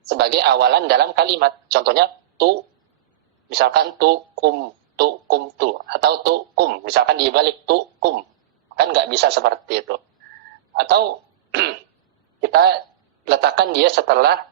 sebagai awalan dalam kalimat. Contohnya tu. Misalkan tu kum tu, atau tu kum, misalkan dibalik tu kum, kan nggak bisa seperti itu. Atau kita letakkan dia setelah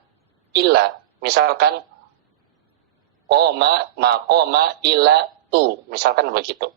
illa, misalkan koma, ma koma illa tu, misalkan begitu.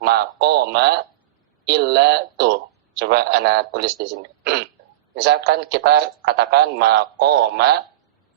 Ma koma illa tu. Coba ana tulis di sini. Misalkan kita katakan ma koma,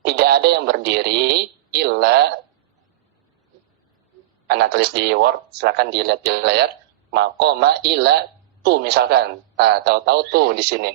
tidak ada yang berdiri illa. Anda tulis di Word, silakan dilihat di layar. Maqoma ila tu misalkan. Nah, tahu-tahu tu di sini.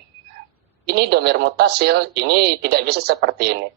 Ini domir mutasil, ini tidak bisa seperti ini.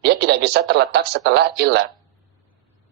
Dia tidak bisa terletak setelah ila.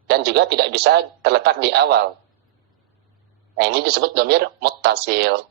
Dan juga tidak bisa terletak di awal. Nah, ini disebut domir mutasil.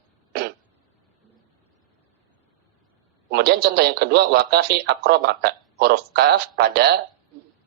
Kemudian contoh yang kedua, wakafi akromaka. Huruf kaf pada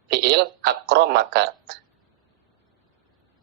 fi'il akromaka.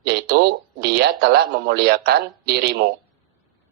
Yaitu dia telah memuliakan dirimu.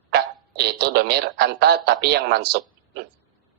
Ka, yaitu domir anta tapi yang mansub.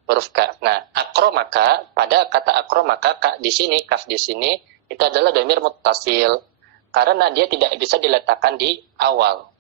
Huruf ka. Nah, akromaka, pada kata akromaka, ka di sini, kaf di sini, itu adalah domir muttasil. Karena dia tidak bisa diletakkan di awal.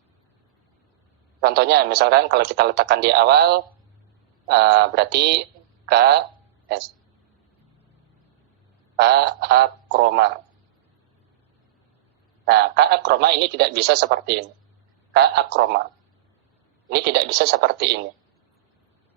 Contohnya, misalkan kalau kita letakkan di awal, berarti ka, s. Ka akroma. Nah, ka akroma ini tidak bisa seperti ini. Ka akroma. Ini tidak bisa seperti ini.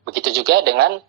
Begitu juga dengan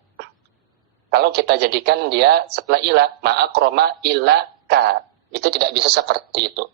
kalau kita jadikan dia setelah ila, ma akroma ila ka. Itu tidak bisa seperti itu.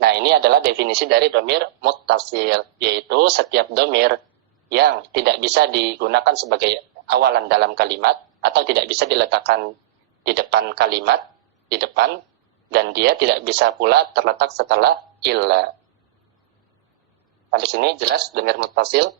Nah, ini adalah definisi dari domir muttasil, yaitu setiap domir yang tidak bisa digunakan sebagai awalan dalam kalimat atau tidak bisa diletakkan di depan kalimat, di depan, dan dia tidak bisa pula terletak setelah illa. Sampai sini jelas domir muttasil.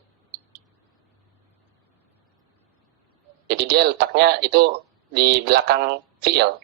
Jadi dia letaknya itu di belakang fi'il,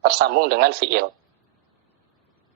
tersambung dengan fi'il.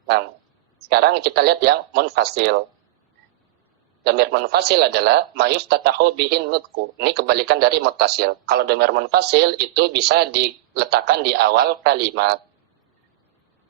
Nah, sekarang kita lihat yang munfasil. Domir munfasil adalah mayuftatahu bihin nutku. Ini kebalikan dari muttasil. Kalau domir munfasil itu bisa diletakkan di awal kalimat.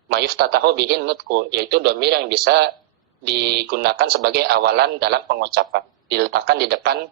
Mayuftatahu bihin nutku, yaitu domir yang bisa digunakan sebagai awalan dalam pengucapan, diletakkan di depan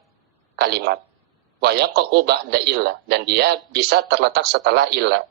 kalimat. Wa yaqa'u ba'da illa, dan dia bisa terletak setelah illa.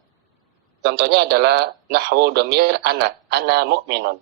Contohnya adalah nahwu domir ana mu'minun.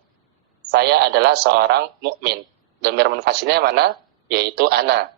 Saya adalah seorang mukmin. Domir munfasilnya mana? Yaitu ana.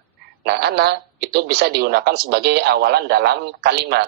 Nah, ana itu bisa digunakan sebagai awalan dalam kalimat,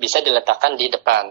bisa diletakkan di depan.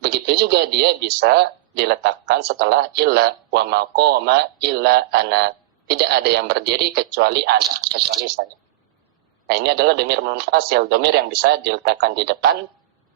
Begitu juga dia bisa diletakkan setelah illa, wa maqama illa ana. Tidak ada yang berdiri kecuali ana, kecuali saya. Nah, ini adalah domir munfasil, domir yang bisa diletakkan di depan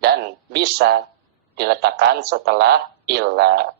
dan bisa diletakkan setelah illa.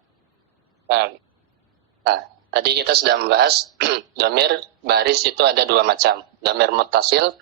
Nah, tadi kita sudah membahas domir baris itu ada dua macam, domir muttasil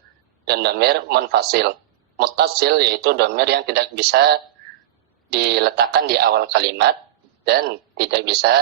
dan domir munfasil. Muttasil yaitu domir yang tidak bisa diletakkan di awal kalimat dan tidak bisa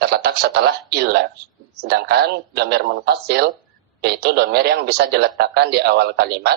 terletak setelah illa. Sedangkan domir munfasil yaitu domir yang bisa diletakkan di awal kalimat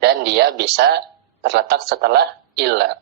dan dia bisa terletak setelah illa.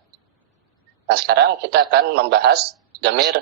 Nah, sekarang kita akan membahas domir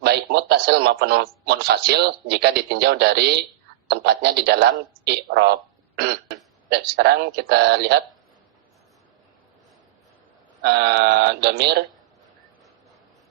baik muttasil maupun munfasil jika ditinjau dari tempatnya di dalam i'rab. Dan sekarang kita lihat domir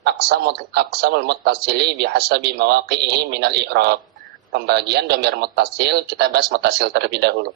aqsamul muttasili bihasabi mawaqi'ihi minal i'rab. Pembagian domir muttasil, kita bahas muttasil terlebih dahulu.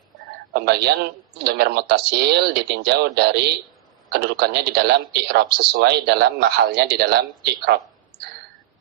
Pembagian domir muttasil ditinjau dari kedudukannya di dalam i'rab sesuai dalam mahalnya di dalam i'rab.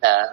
Nah,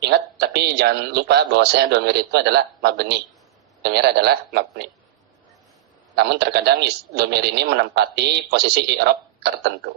ingat tapi jangan lupa bahwasanya domir itu adalah mabni. Domir adalah mabni. Namun terkadang domir ini menempati posisi i'rab tertentu.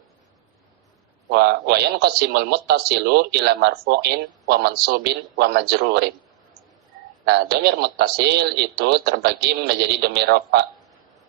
Wa yanqasimul muttasilu ila marfu'in wa mansubin wa majrurin. Nah, domir muttasil itu terbagi menjadi domir rafa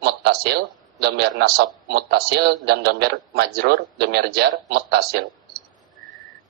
muttasil, domir nasab muttasil, dan domir majrur, domir jar muttasil.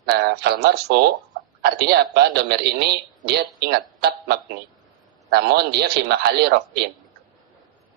Nah, fal marfu artinya apa? Domir ini dia ingat tab mabni. Namun dia fi mahali raf'in.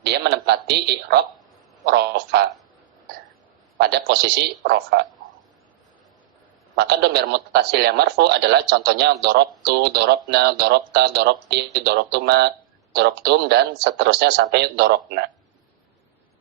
Dia menempati i'rab rafa pada posisi rafa. Maka domir muttasil yang marfu adalah contohnya dorobtu, dorobna, dorobta, dorobti, dorobtuma, dorobtum, dan seterusnya sampai dorobna.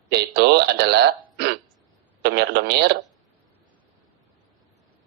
Yaitu adalah domir-domir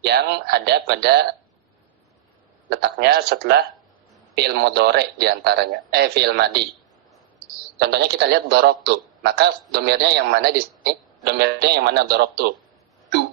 yang ada pada letaknya setelah fi'il mudhari diantaranya, fi'il madi. Contohnya kita lihat dorobtu, maka domirnya yang mana di sini? Domirnya yang mana dorobtu? Tu.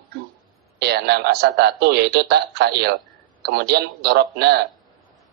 Ya, nam asatatu yaitu tak fa'il. Kemudian dorobna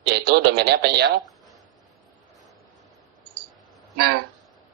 yaitu domirnya apa yang?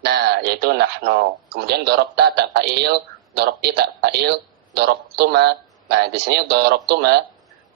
Nah, yaitu nahnu. Kemudian dorobta tak fa'il, dorobti tak fa'il, dorobtuma. Nah, di sini dorobtuma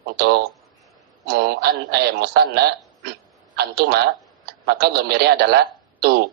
untuk musanna antuma, maka domirnya adalah tu.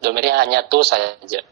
Domirnya hanya tu saja.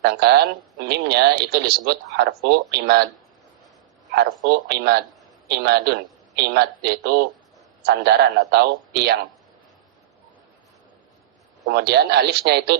Sedangkan mimnya itu disebut harfu imadun. Imad yaitu sandaran atau tiang. Kemudian alifnya itu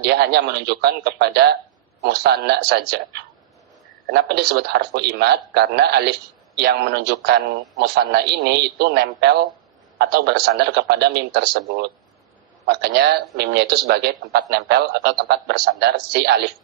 dia hanya menunjukkan kepada musanna saja. Kenapa disebut harfu imad? Karena alif yang menunjukkan musanna ini itu nempel atau bersandar kepada mim tersebut. Makanya mimnya itu sebagai tempat nempel atau tempat bersandar si alif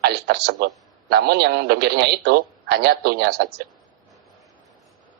tersebut. Namun yang domirnya itu hanya tunya saja.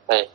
Baik.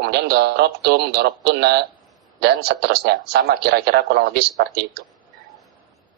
Kemudian dorobtum, dorobtuna, dan seterusnya. Sama kira-kira kurang lebih seperti itu.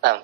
Nah,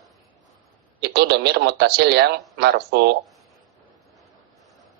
itu domir muttasil yang marfu.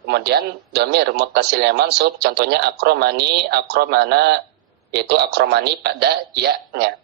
Kemudian domir muttasil yang mansub, contohnya akromani, akromana, yaitu akromani pada ya-nya,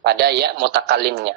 pada ya mutakalimnya.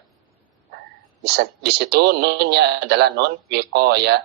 Di situ nunnya adalah nun wiqoya,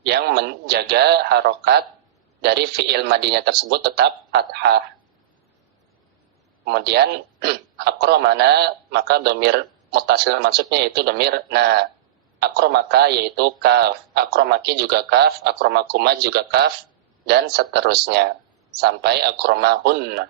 yang menjaga harokat dari fi'il madinya tersebut tetap fathah. Kemudian akromana, maka domir muttasil mansubnya yaitu domir na. Akromaka yaitu kaf, akromaki juga kaf, akromakuma juga kaf, dan seterusnya sampai akromahunna.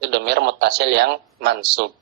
Itu domir muttasil yang mansub.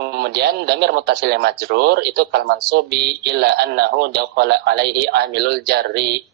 Kemudian domir muttasil yang majrur itu kal mansubi illa annahu dakhala alaihi amilul jarri,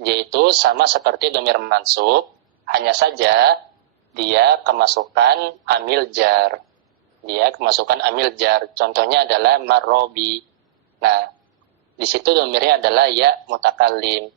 yaitu sama seperti domir mansub, hanya saja dia kemasukan amil jar. Contohnya adalah marrobi. Nah, di situ domirnya adalah ya mutakalim.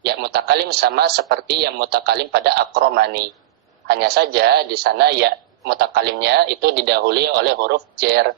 Ya mutakalim sama seperti ya mutakalim pada akromani. Hanya saja di sana ya mutakalimnya itu didahului oleh huruf jar.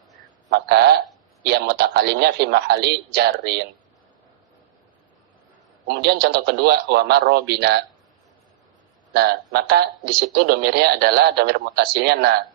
Maka ya mutakalimnya fi mahali jarrin. Kemudian contoh kedua wa marrobina. Nah, maka di situ domirnya adalah domir mutasilnya na.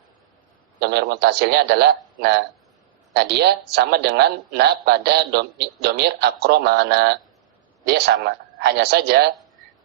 Domir mutasilnya adalah na. Nah, dia sama dengan na pada domir akromana. Dia sama. Hanya saja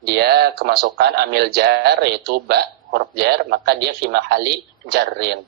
dia kemasukan amil jar, yaitu ba, huruf jar, maka dia fi mahali jarrin.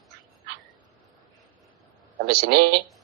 Sampai sini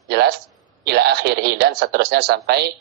jelas, ila akhirhi, dan seterusnya sampai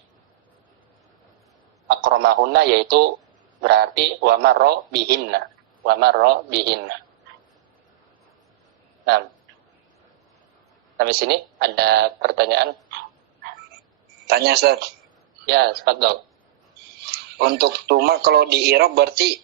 akromahunna, yaitu berarti wa marro bihinna. Wa marro bihinna. Nah, sampai sini ada pertanyaan? Tanya Ustaz. Ya, tafadhol. Untuk tuma kalau di i'rab berarti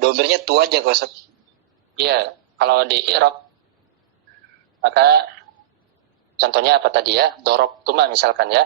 domirnya tu aja kok Ustaz. Iya, kalau di i'rab maka contohnya apa tadi ya? Dorob tuma misalkan ya.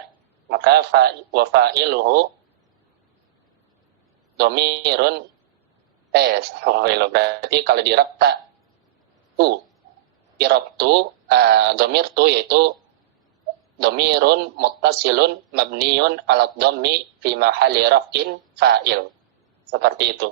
Maka wa fa'iluhu domirun berarti kalau di i'rab ta tu. I'rab tu domir tu yaitu domirun muttasilun mabniun ala dhammi fi mahalli raf'in fa'il. Seperti itu.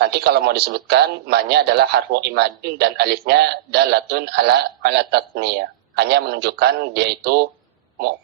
Nanti kalau mau disebutkan, ma-nya adalah harfu imadin dan alifnya dalatun ala tatniyah. Hanya menunjukkan dia itu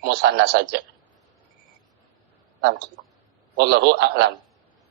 musanna saja. Nah, wallahu a'lam.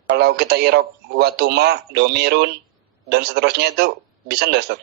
Kalau kita i'rab wa tuma, domirun dan seterusnya itu bisa enggak Ustaz?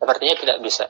Sepertinya tidak bisa.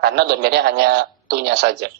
Karena domirnya hanya tunya saja.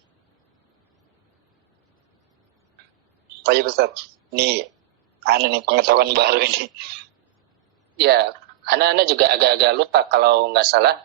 Baik Ustaz. Ini pengetahuan baru ini. Ya, anak-anak juga agak-agak lupa kalau nggak salah.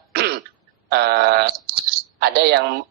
Ada yang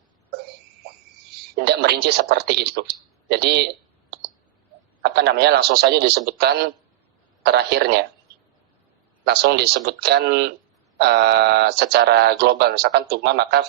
tidak merinci seperti itu. Jadi langsung saja disebutkan terakhirnya. Langsung disebutkan secara global, misalkan tuma maka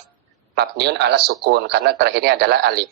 mabniun ala sukun karena terakhirnya adalah alif.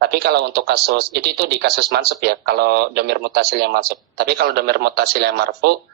Tapi kalau untuk kasus itu di kasus mansub ya, kalau domir mutasil yang mansub. Tapi kalau domir mutasil yang marfu,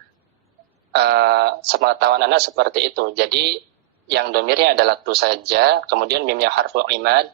sepengetahuan Anda seperti itu. Jadi yang domirnya adalah tu saja, kemudian mimnya harfu imad,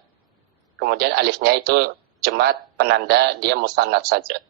kemudian alifnya itu jemat penanda dia musannad saja.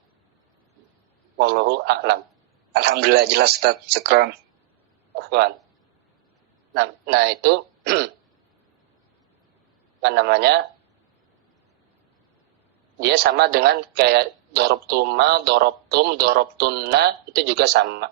Wallahu a'lam. Alhamdulillah jelas Ustaz. Syukran. Afwan. Nah itu dia sama dengan kayak dorobtuma, dorobtum, dorobtunna, itu juga sama.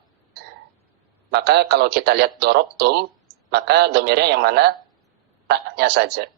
Maka kalau kita lihat dorobtum, maka domirnya yang mana? Taknya saja.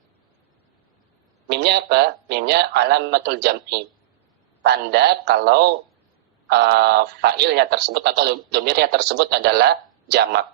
Mimnya apa? Mimnya alamatul jam'i. Tanda kalau fa'ilnya tersebut atau domirnya tersebut adalah jamak.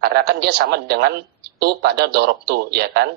Karena kan dia sama dengan tu pada dorobtu, ya kan?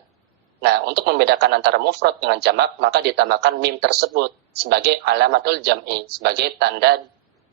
Nah, untuk membedakan antara mufrad dengan jamak, maka ditambahkan mim tersebut sebagai alamatul jam'i, sebagai tanda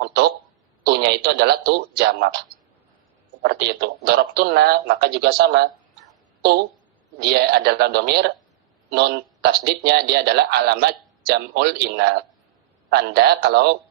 untuk tunya itu adalah tu jamak. Seperti itu. Dorobtunna, maka juga sama. Tu, dia adalah domir, nun tasdidnya dia adalah alamat jam'ul inat. Tanda kalau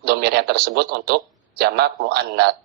domirnya tersebut untuk jamak mu'annat,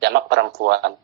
jamak perempuan.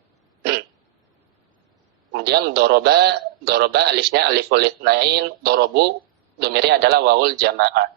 Kemudian doroba alifnya aliful itsnain, dorobu domirnya adalah wawul jamaah.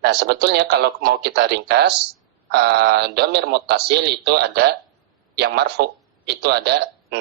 Nah, sebetulnya kalau mau kita ringkas, domir muttasil itu ada yang marfu, itu ada 6.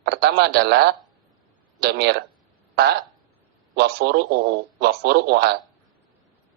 Pertama adalah domir ta wa furu'uha.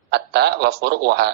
Atta wa furu'uha.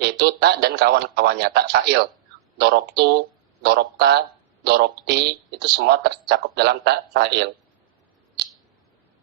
Yaitu ta dan kawan-kawannya, ta fa'il. Dorobtu, dorobta, dorobti, itu semua tercakup dalam ta fa'il.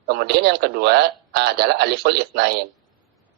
Kemudian yang kedua adalah aliful itsnain.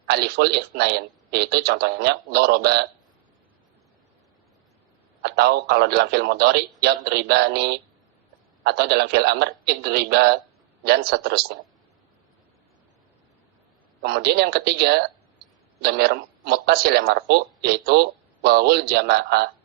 Aliful itsnain, yaitu contohnya doroba. Atau kalau dalam fi'il mudhari yadribani, atau dalam fi'il amr idriba, dan seterusnya. Kemudian yang ketiga, dhamir muttasil yang marfu, yaitu wawul jamaah.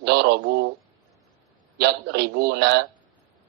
Dorobu, yadribuna,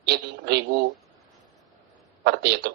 idribu, seperti itu.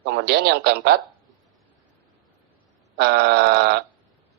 Kemudian yang keempat,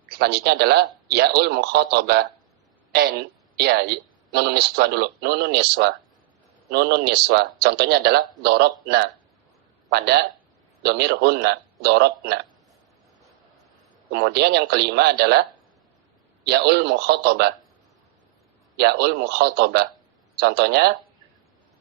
selanjutnya adalah yaul mukhatabah. Nunun niswa dulu. Nunun niswa. Contohnya adalah dorobna pada domir hunna, dorobna. Kemudian yang kelima adalah yaul mukhatabah. Yaul mukhatabah. Contohnya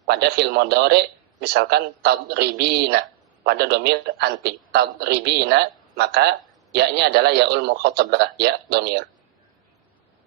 pada fi'il mudhari misalkan tadribina pada domir anti. Tadribina maka ya-nya adalah yaul mukhatabah, ya domir.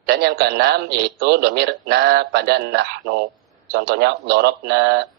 Dan yang keenam yaitu domir na pada nahnu. Contohnya dorobna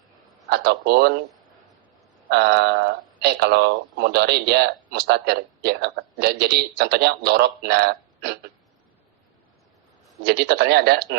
ataupun kalau mudhari dia mustatir ya. Jadi contohnya dorobna. Jadi totalnya ada 6.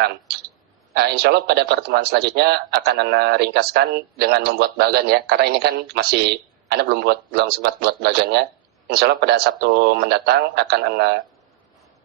Insya Allah pada pertemuan selanjutnya akan Ana ringkaskan dengan membuat bagan ya. Karena ini kan masih Ana belum sempat buat bagannya. Insya Allah pada Sabtu mendatang akan Ana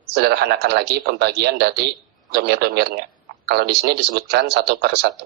sederhanakan lagi pembagian dari domir-domirnya. Kalau di sini disebutkan satu per satu.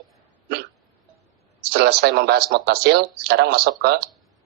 Selesai membahas muttasil, sekarang masuk ke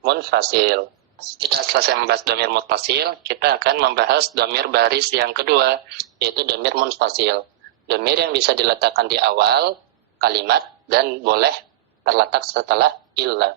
munfasil. Kita selesai membahas domir muttasil, kita akan membahas domir baris yang kedua, yaitu domir munfasil. Domir yang bisa diletakkan di awal kalimat dan boleh terletak setelah illa.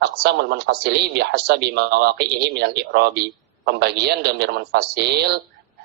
Aqsamul munfasili bihasabi mawaqi'ihi minal i'rabi. Pembagian domir munfasil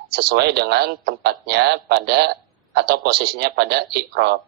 sesuai dengan tempatnya pada atau posisinya pada i'rab.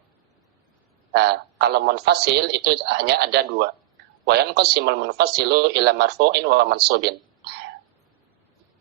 Nah, kalau munfasil itu hanya ada 2. Wa yanqasimul munfasilu ila marfu'in wa mansubin.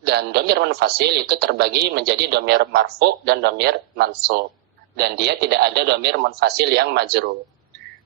Dan domir munfasil itu terbagi menjadi domir marfu' dan domir mansub. Dan dia tidak ada domir munfasil yang majrur.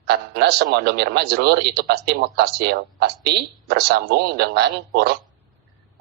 Karena semua domir majrur itu pasti muttasil, pasti bersambung dengan huruf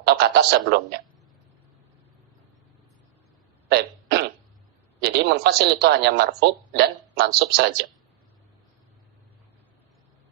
atau kata sebelumnya. Jadi munfasil itu hanya marfu' dan mansub saja.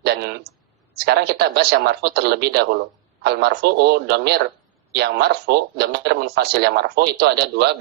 Dan sekarang kita bahas yang marfu terlebih dahulu. Al marfu'u domir yang marfu, domir munfasil yang marfu itu ada 12.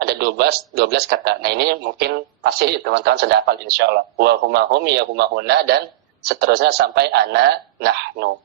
Ada 12 kata. Nah ini mungkin pasti teman-teman sudah hafal insyaallah. Wa huma hum ya huma huna dan seterusnya sampai ana nahnu.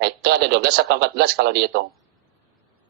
Nah itu ada 12 atau 14 kalau dihitung.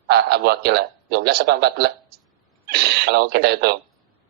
Abu Akila, 12 atau 14? Kalau kita hitung.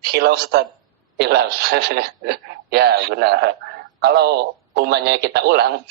Khilaf Ustaz. Khilaf. Ya benar. Kalau humanya kita ulang,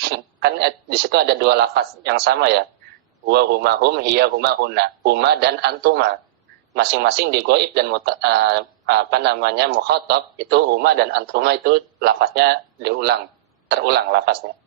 kan di situ ada 2 lafaz yang sama ya. Wa huma hum hiya huma huna. Huma dan antuma. Masing-masing di goib dan mukhatab itu huma dan antuma itu lafaznya terulang lafaznya.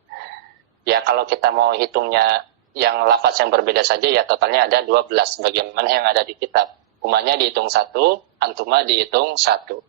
Ya kalau kita mau hitungnya yang lafaz yang berbeda saja ya totalnya ada 12 bagaimana yang ada di kitab. Humanya dihitung 1, antuma dihitung 1.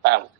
Paham?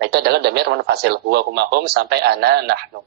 Nah itu adalah domir munfasil huwa huma hum sampai ana nahnu.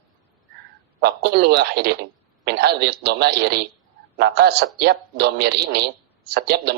Wa kullu wahidin min hadhihi dhamairi. Maka setiap domir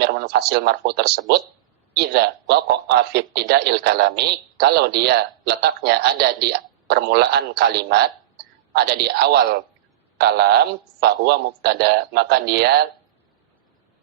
munfasil marfu tersebut idza waqa'a fi ibtida'il kalami, kalau dia letaknya ada di permulaan kalimat, ada di awal kalam, fahuwa mubtada, maka dia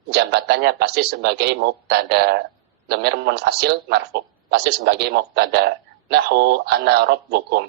jabatannya pasti sebagai mubtada. Domir munfasil marfu pasti sebagai mubtada. Nahu ana rabbukum.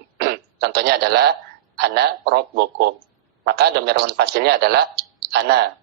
Contohnya adalah ana rabbukum. Maka domir munfasilnya adalah ana.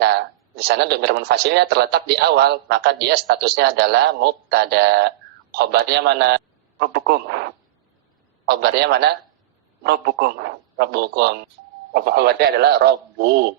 Nah, di sana domir munfasilnya terletak di awal, maka dia statusnya adalah mubtada. Khobarnya mana? Rabbukum. Khobarnya mana? Rabbukum. Rabbukum. Khobarnya adalah rabbu.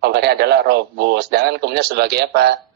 Khobarnya adalah rabbu. Sedangkan kemudian sebagai apa?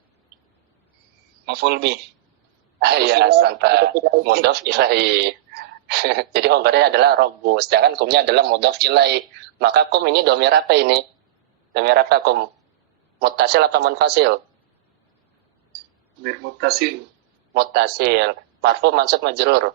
Maf'ul bih. Ya, santa. Mudhaf ilahi. Jadi khobarnya adalah rabbu. Sedangkan kumnya adalah mudhaf ilaih. Maka kum ini domir apa ini? Domir apa kum? Muttasil apa munfasil? Domir muttasil. Muttasil. Marfu mansub majrur.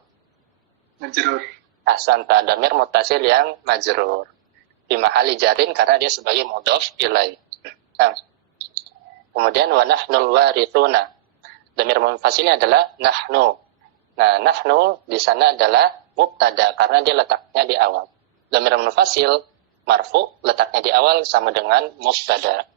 Majrur. Ahsanta. Domir muttasil yang majrur. Di mahali jarin karena dia sebagai mudhaf ilaih. Nah. Kemudian wa nahnul warithuna. Domir munfasilnya adalah nahnu. Nah, nahnu di sana adalah mubtada karena dia letaknya di awal. Domir munfasil marfu letaknya di awal sama dengan mubtada.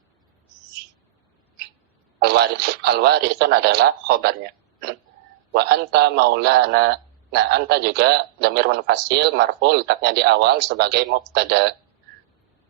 Al-warithun adalah khobarnya. Wa anta maulana. Nah, anta juga domir munfasil marfu letaknya di awal sebagai mubtada.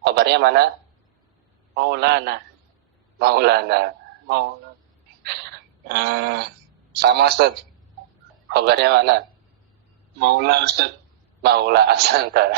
Khobarnya mana? Maulana. Maulana. Sama Ustaz. Khobarnya mana? Maula Ustaz. maula asanta.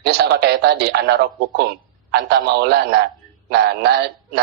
Ini sama kayak tadi, ana rabbukum, anta maulana. Nah,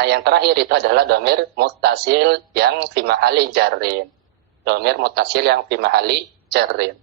yang terakhir itu adalah domir muttasil yang fi mahali jarrin. Domir muttasil yang fi mahali jarrin.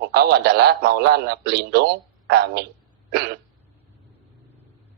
Engkau adalah maulana, pelindung kami.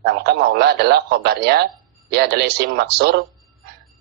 Nah, maka maula adalah khobarnya, dia adalah isim maksur,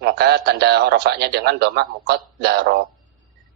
maka tanda rafa'nya dengan domah muqaddaro.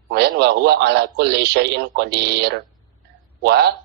Kemudian wa huwa ala kulli syai'in qadir. Wa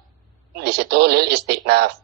di situ lil istinaf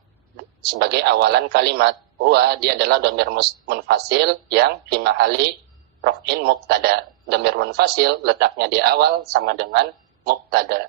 sebagai awalan kalimat. Huwa dia adalah domir munfasil yang fi mahali raf'in mubtada. Domir munfasil letaknya di awal sama dengan mubtada.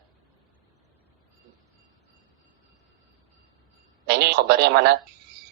Nah, ini khabarnya mana?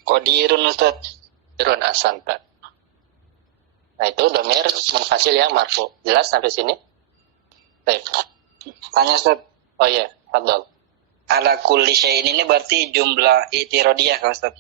Qadirun Ustaz. Qadirun asanta. Nah, itu domir munfasil yang marfu. Jelas sampai sini? Baik. Tanya Ustaz. Oh iya, fadhol. Ala kulli syai'in ini berarti jumlah itirodiyah Kak Ustaz?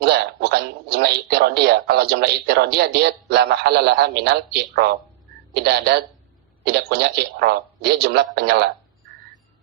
Enggak, bukan jumlah itirodiyah. Kalau jumlah itirodiyah dia la mahala laha minal i'rab. Tidak punya i'rab. Dia jumlah penyela.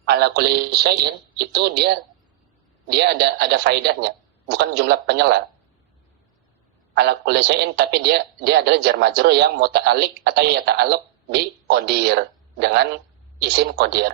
Ala kulli syai'in itu dia ada faedahnya, bukan jumlah penyela. Ala kulli syai'in tapi dia adalah jar majrur yang muta'alliq atau yata'alluq bi qadir dengan isim qadir.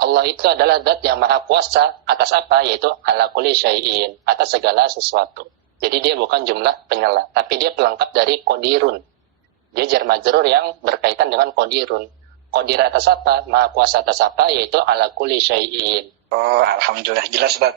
Allah itu adalah zat yang maha kuasa atas apa? Yaitu ala kulli syai'in, atas segala sesuatu. Jadi dia bukan jumlah penyela, tapi dia pelengkap dari qadirun. Dia jar majrur yang berkaitan dengan qadirun. Qadir atas apa? Maha kuasa atas apa? Yaitu ala kulli syai'in. Oh, alhamdulillah jelas Ustaz.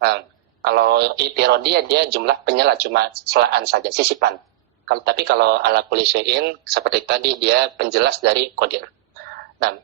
Nah, kalau itirodiyah dia jumlah penyela cuma selaan saja, sisipan. Tapi kalau ala kulli syai'in seperti tadi dia penjelas dari qadir. Nah,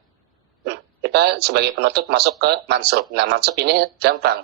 kita sebagai penutup masuk ke mansub. Nah, mansub ini gampang.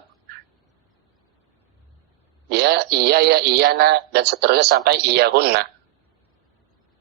Dia iya ya iyana dan seterusnya sampai iyahunna.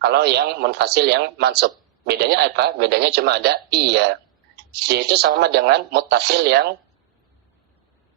Kalau yang munfasil yang mansub, bedanya apa? Bedanya cuma ada iya. Dia itu sama dengan muttasil yang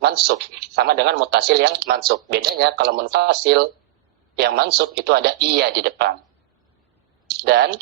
mansub. Sama dengan muttasil yang mansub. Bedanya kalau munfasil yang mansub itu ada iya di depan. Dan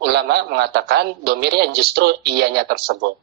ulama mengatakan domirnya justru iyanya tersebut.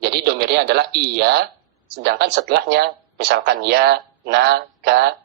Jadi domirnya adalah iya, sedangkan setelahnya misalkan ya, na, ka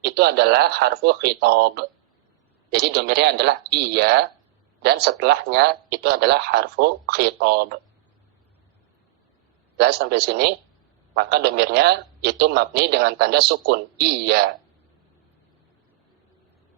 itu adalah harfu khitab. Jadi domirnya adalah iya dan setelahnya itu adalah harfu khitab. Jelas sampai sini? Maka domirnya itu mabni dengan tanda sukun iya.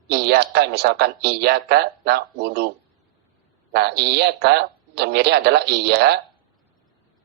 Iyaka misalkan iyaka na'budu. Nah, iyaka domirnya adalah iya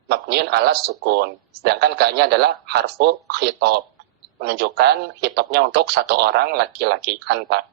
mabniun ala sukun. Sedangkan ka-nya adalah harfu khitab. Menunjukkan khitabnya untuk satu orang laki-laki anta.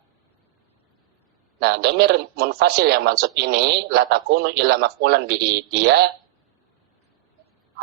Nah, domir munfasil yang mansub ini la takunu illa maf'ulan bihi. Dia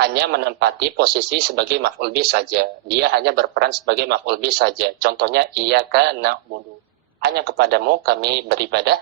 hanya menempati posisi sebagai maf'ul bih saja. Dia hanya berperan sebagai maf'ul bih saja. Contohnya iyaka na'budu. Hanya kepadamu kami beribadah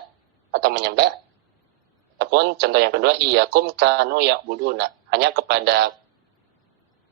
atau menyembah. Ataupun contoh yang kedua, iyakum kanu ya'buduna. Hanya kepada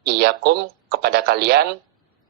iyakum, kepada kalian,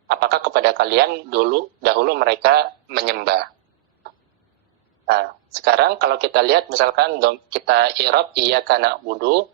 apakah kepada kalian dahulu mereka menyembah. Nah, sekarang kalau kita lihat misalkan kita i'rab iyaka na'budu,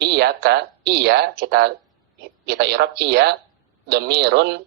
iyaka, iya, kita i'rab iya, dhamirun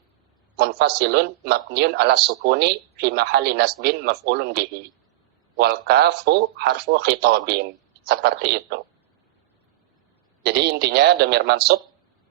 munfasilun mabniun ala sukuni fi mahali nasbin maf'ulun bihi wal kafu harfu khitabin. Seperti itu. Jadi intinya domir mansub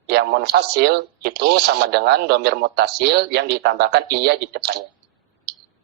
yang munfasil itu sama dengan domir muttasil yang ditambahkan iya di depannya.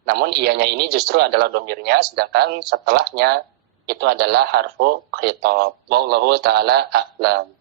Namun iyanya ini justru adalah domirnya, sedangkan setelahnya itu adalah harfu khitab. Wallahu ta'ala a'lam.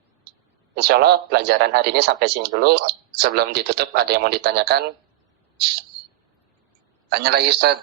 Insyaallah pelajaran hari ini sampai sini dulu. Sebelum ditutup ada yang mau ditanyakan? Tanya lagi Ustaz.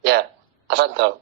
Ya, tafadhol.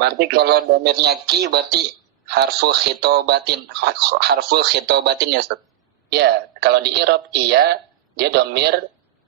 Berarti kalau domirnya ki berarti harfu khitobatin ya Ustaz? Ya, kalau di i'rab iya, dia domir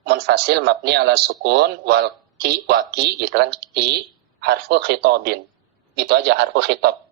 munfasil mabni ala sukun wal waki gitu kan, ki harfu khitobin. Itu aja harfu khitab.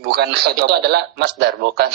Bukan khitab. Itu adalah masdar, bukan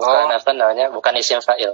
apa namanya, bukan isim fa'il.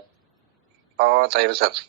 Oh, tahu Ustaz.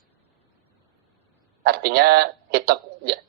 Artinya khitab,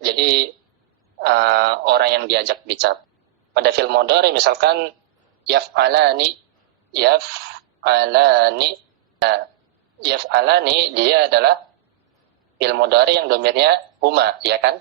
jadi orang yang diajak bicara. Pada fi'il mudhari misalkan yaf'alani, yaf'alani. Nah, yaf'alani dia adalah fi'il mudhari yang domirnya huma, ya kan?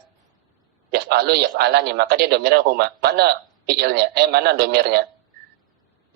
Yaf'alu, yaf'alani, maka dia domirnya huma. Mana fi'ilnya? Mana domirnya?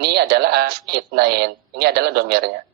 Ini adalah alif itnain. Ini adalah domirnya.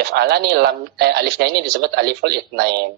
Yaf'alani alifnya ini disebut aliful itnain.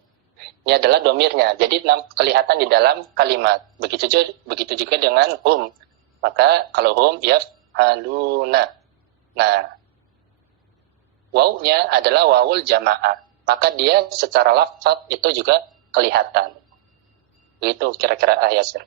Ini adalah domirnya. Jadi kelihatan di dalam kalimat. Begitu juga dengan hum. Maka kalau hum yaf'aluna. Nah, wawunya adalah wawul jamaah. Maka dia secara lafaz itu juga kelihatan. Begitu kira-kira Yasir.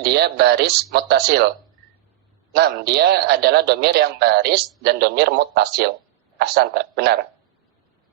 Dia baris muttasil. Dia adalah domir yang baris dan domir muttasil. Ahsan, tak? Benar.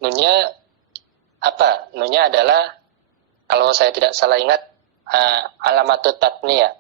Nunnya apa? Nunnya adalah, kalau saya tidak salah ingat, alamatut tatniyah.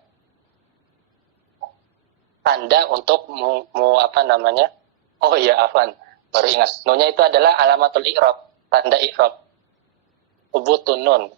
Tanda untuk apa namanya? Oh iya, afwan. Baru ingat. Nunnya itu adalah alamatul i'rab, tanda i'rab. Ubutun nun.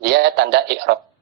Dia tanda i'rab.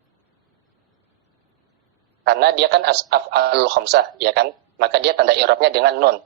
Karena dia kan af'alul khamsah, ya kan? Maka dia tanda i'rabnya dengan nun.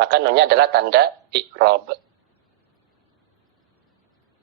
Maka nunnya adalah tanda i'rab.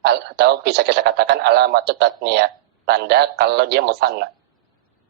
Atau bisa kita katakan alamatut tatniyah, tanda kalau dia musanna,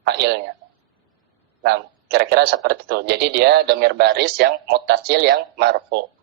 fa'ilnya. Nah, kira-kira seperti itu. Jadi dia domir baris yang muttasil yang marfu.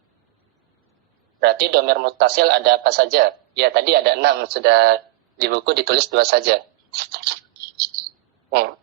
Berarti domir muttasil ada apa saja? Ya, tadi ada 6, sudah di buku ditulis 2 saja.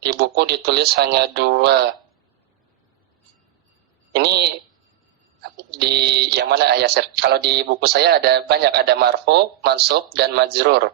Di buku ditulis hanya 2. Ini di yang mana Yasir? Kalau di buku saya ada banyak, ada marfu, mansub, dan majrur.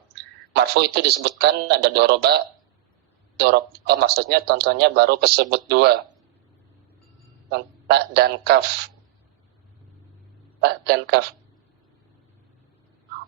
Marfu itu disebutkan ada dorob. Oh, maksudnya contohnya baru kesebut 2. Ta dan kaf. Ta dan kaf.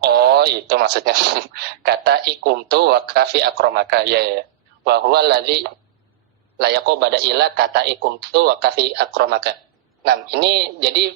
Oh, itu maksudnya. Kata ikumtu wa kafi akromaka. Ya. Wa huwa alladzi la yaqu bada ila kata ikumtu wa kafi akromaka. Nah, ini jadi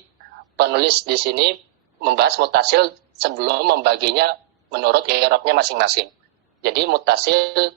penulis di sini membahas mutasil sebelum membaginya menurut i'rabnya masing-masing. Jadi mutasil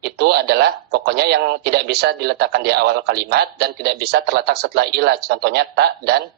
itu adalah pokoknya yang tidak bisa diletakkan di awal kalimat dan tidak bisa terletak setelah ilah. Contohnya ta dan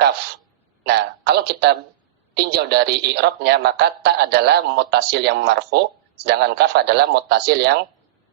kaf. Nah, kalau kita tinjau dari i'rabnya, maka ta adalah mutasil yang marfu, sedangkan kaf adalah mutasil yang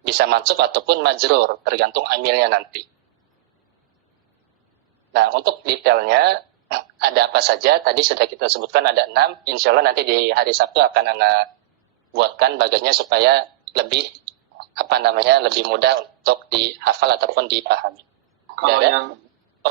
bisa mansub ataupun majrur, tergantung amilnya nanti. Nah, untuk detailnya ada apa saja? Tadi sudah kita sebutkan ada 6. Insya Allah nanti di hari Sabtu akan Anda buatkan bagiannya supaya lebih lebih mudah untuk dihafal ataupun dipahami. Kalau yang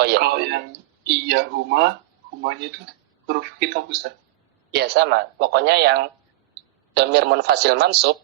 iya. Kalau yang iya humanya itu huruf kitab Ustaz. Ya sama. Pokoknya yang domir munfasil mansub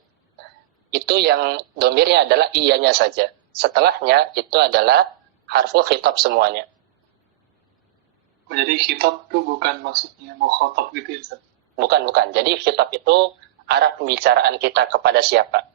itu yang domirnya adalah iyanya saja. Setelahnya itu adalah harful khitab semuanya. Jadi khitab itu bukan maksudnya mukhatab gitu ya Ustaz? Bukan. Jadi khitab itu arah pembicaraan kita kepada siapa?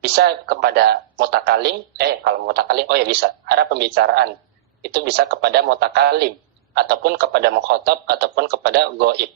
Bisa kepada mutakalim, kalau mutakalim, bisa. Arah pembicaraan itu bisa kepada mutakalim, ataupun kepada mukhatab, ataupun kepada ghaib.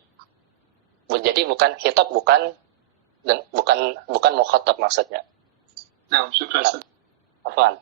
Jadi bukan khitab, bukan mukhatab maksudnya. Nah, syukur Ustaz. Afwan.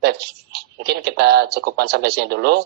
Baik, mungkin kita cukupkan sampai sini dulu.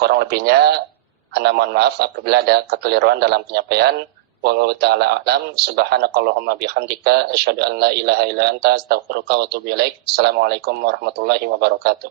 Kurang lebihnya, Ana mohon maaf apabila ada kekeliruan dalam penyampaian. Wallahu ta'ala a'lam. Subhanakallahumma bihamdika asyhadu an la ilaha illa anta astaghfiruka wa atubu ilaik. Assalamualaikum warahmatullahi wabarakatuh.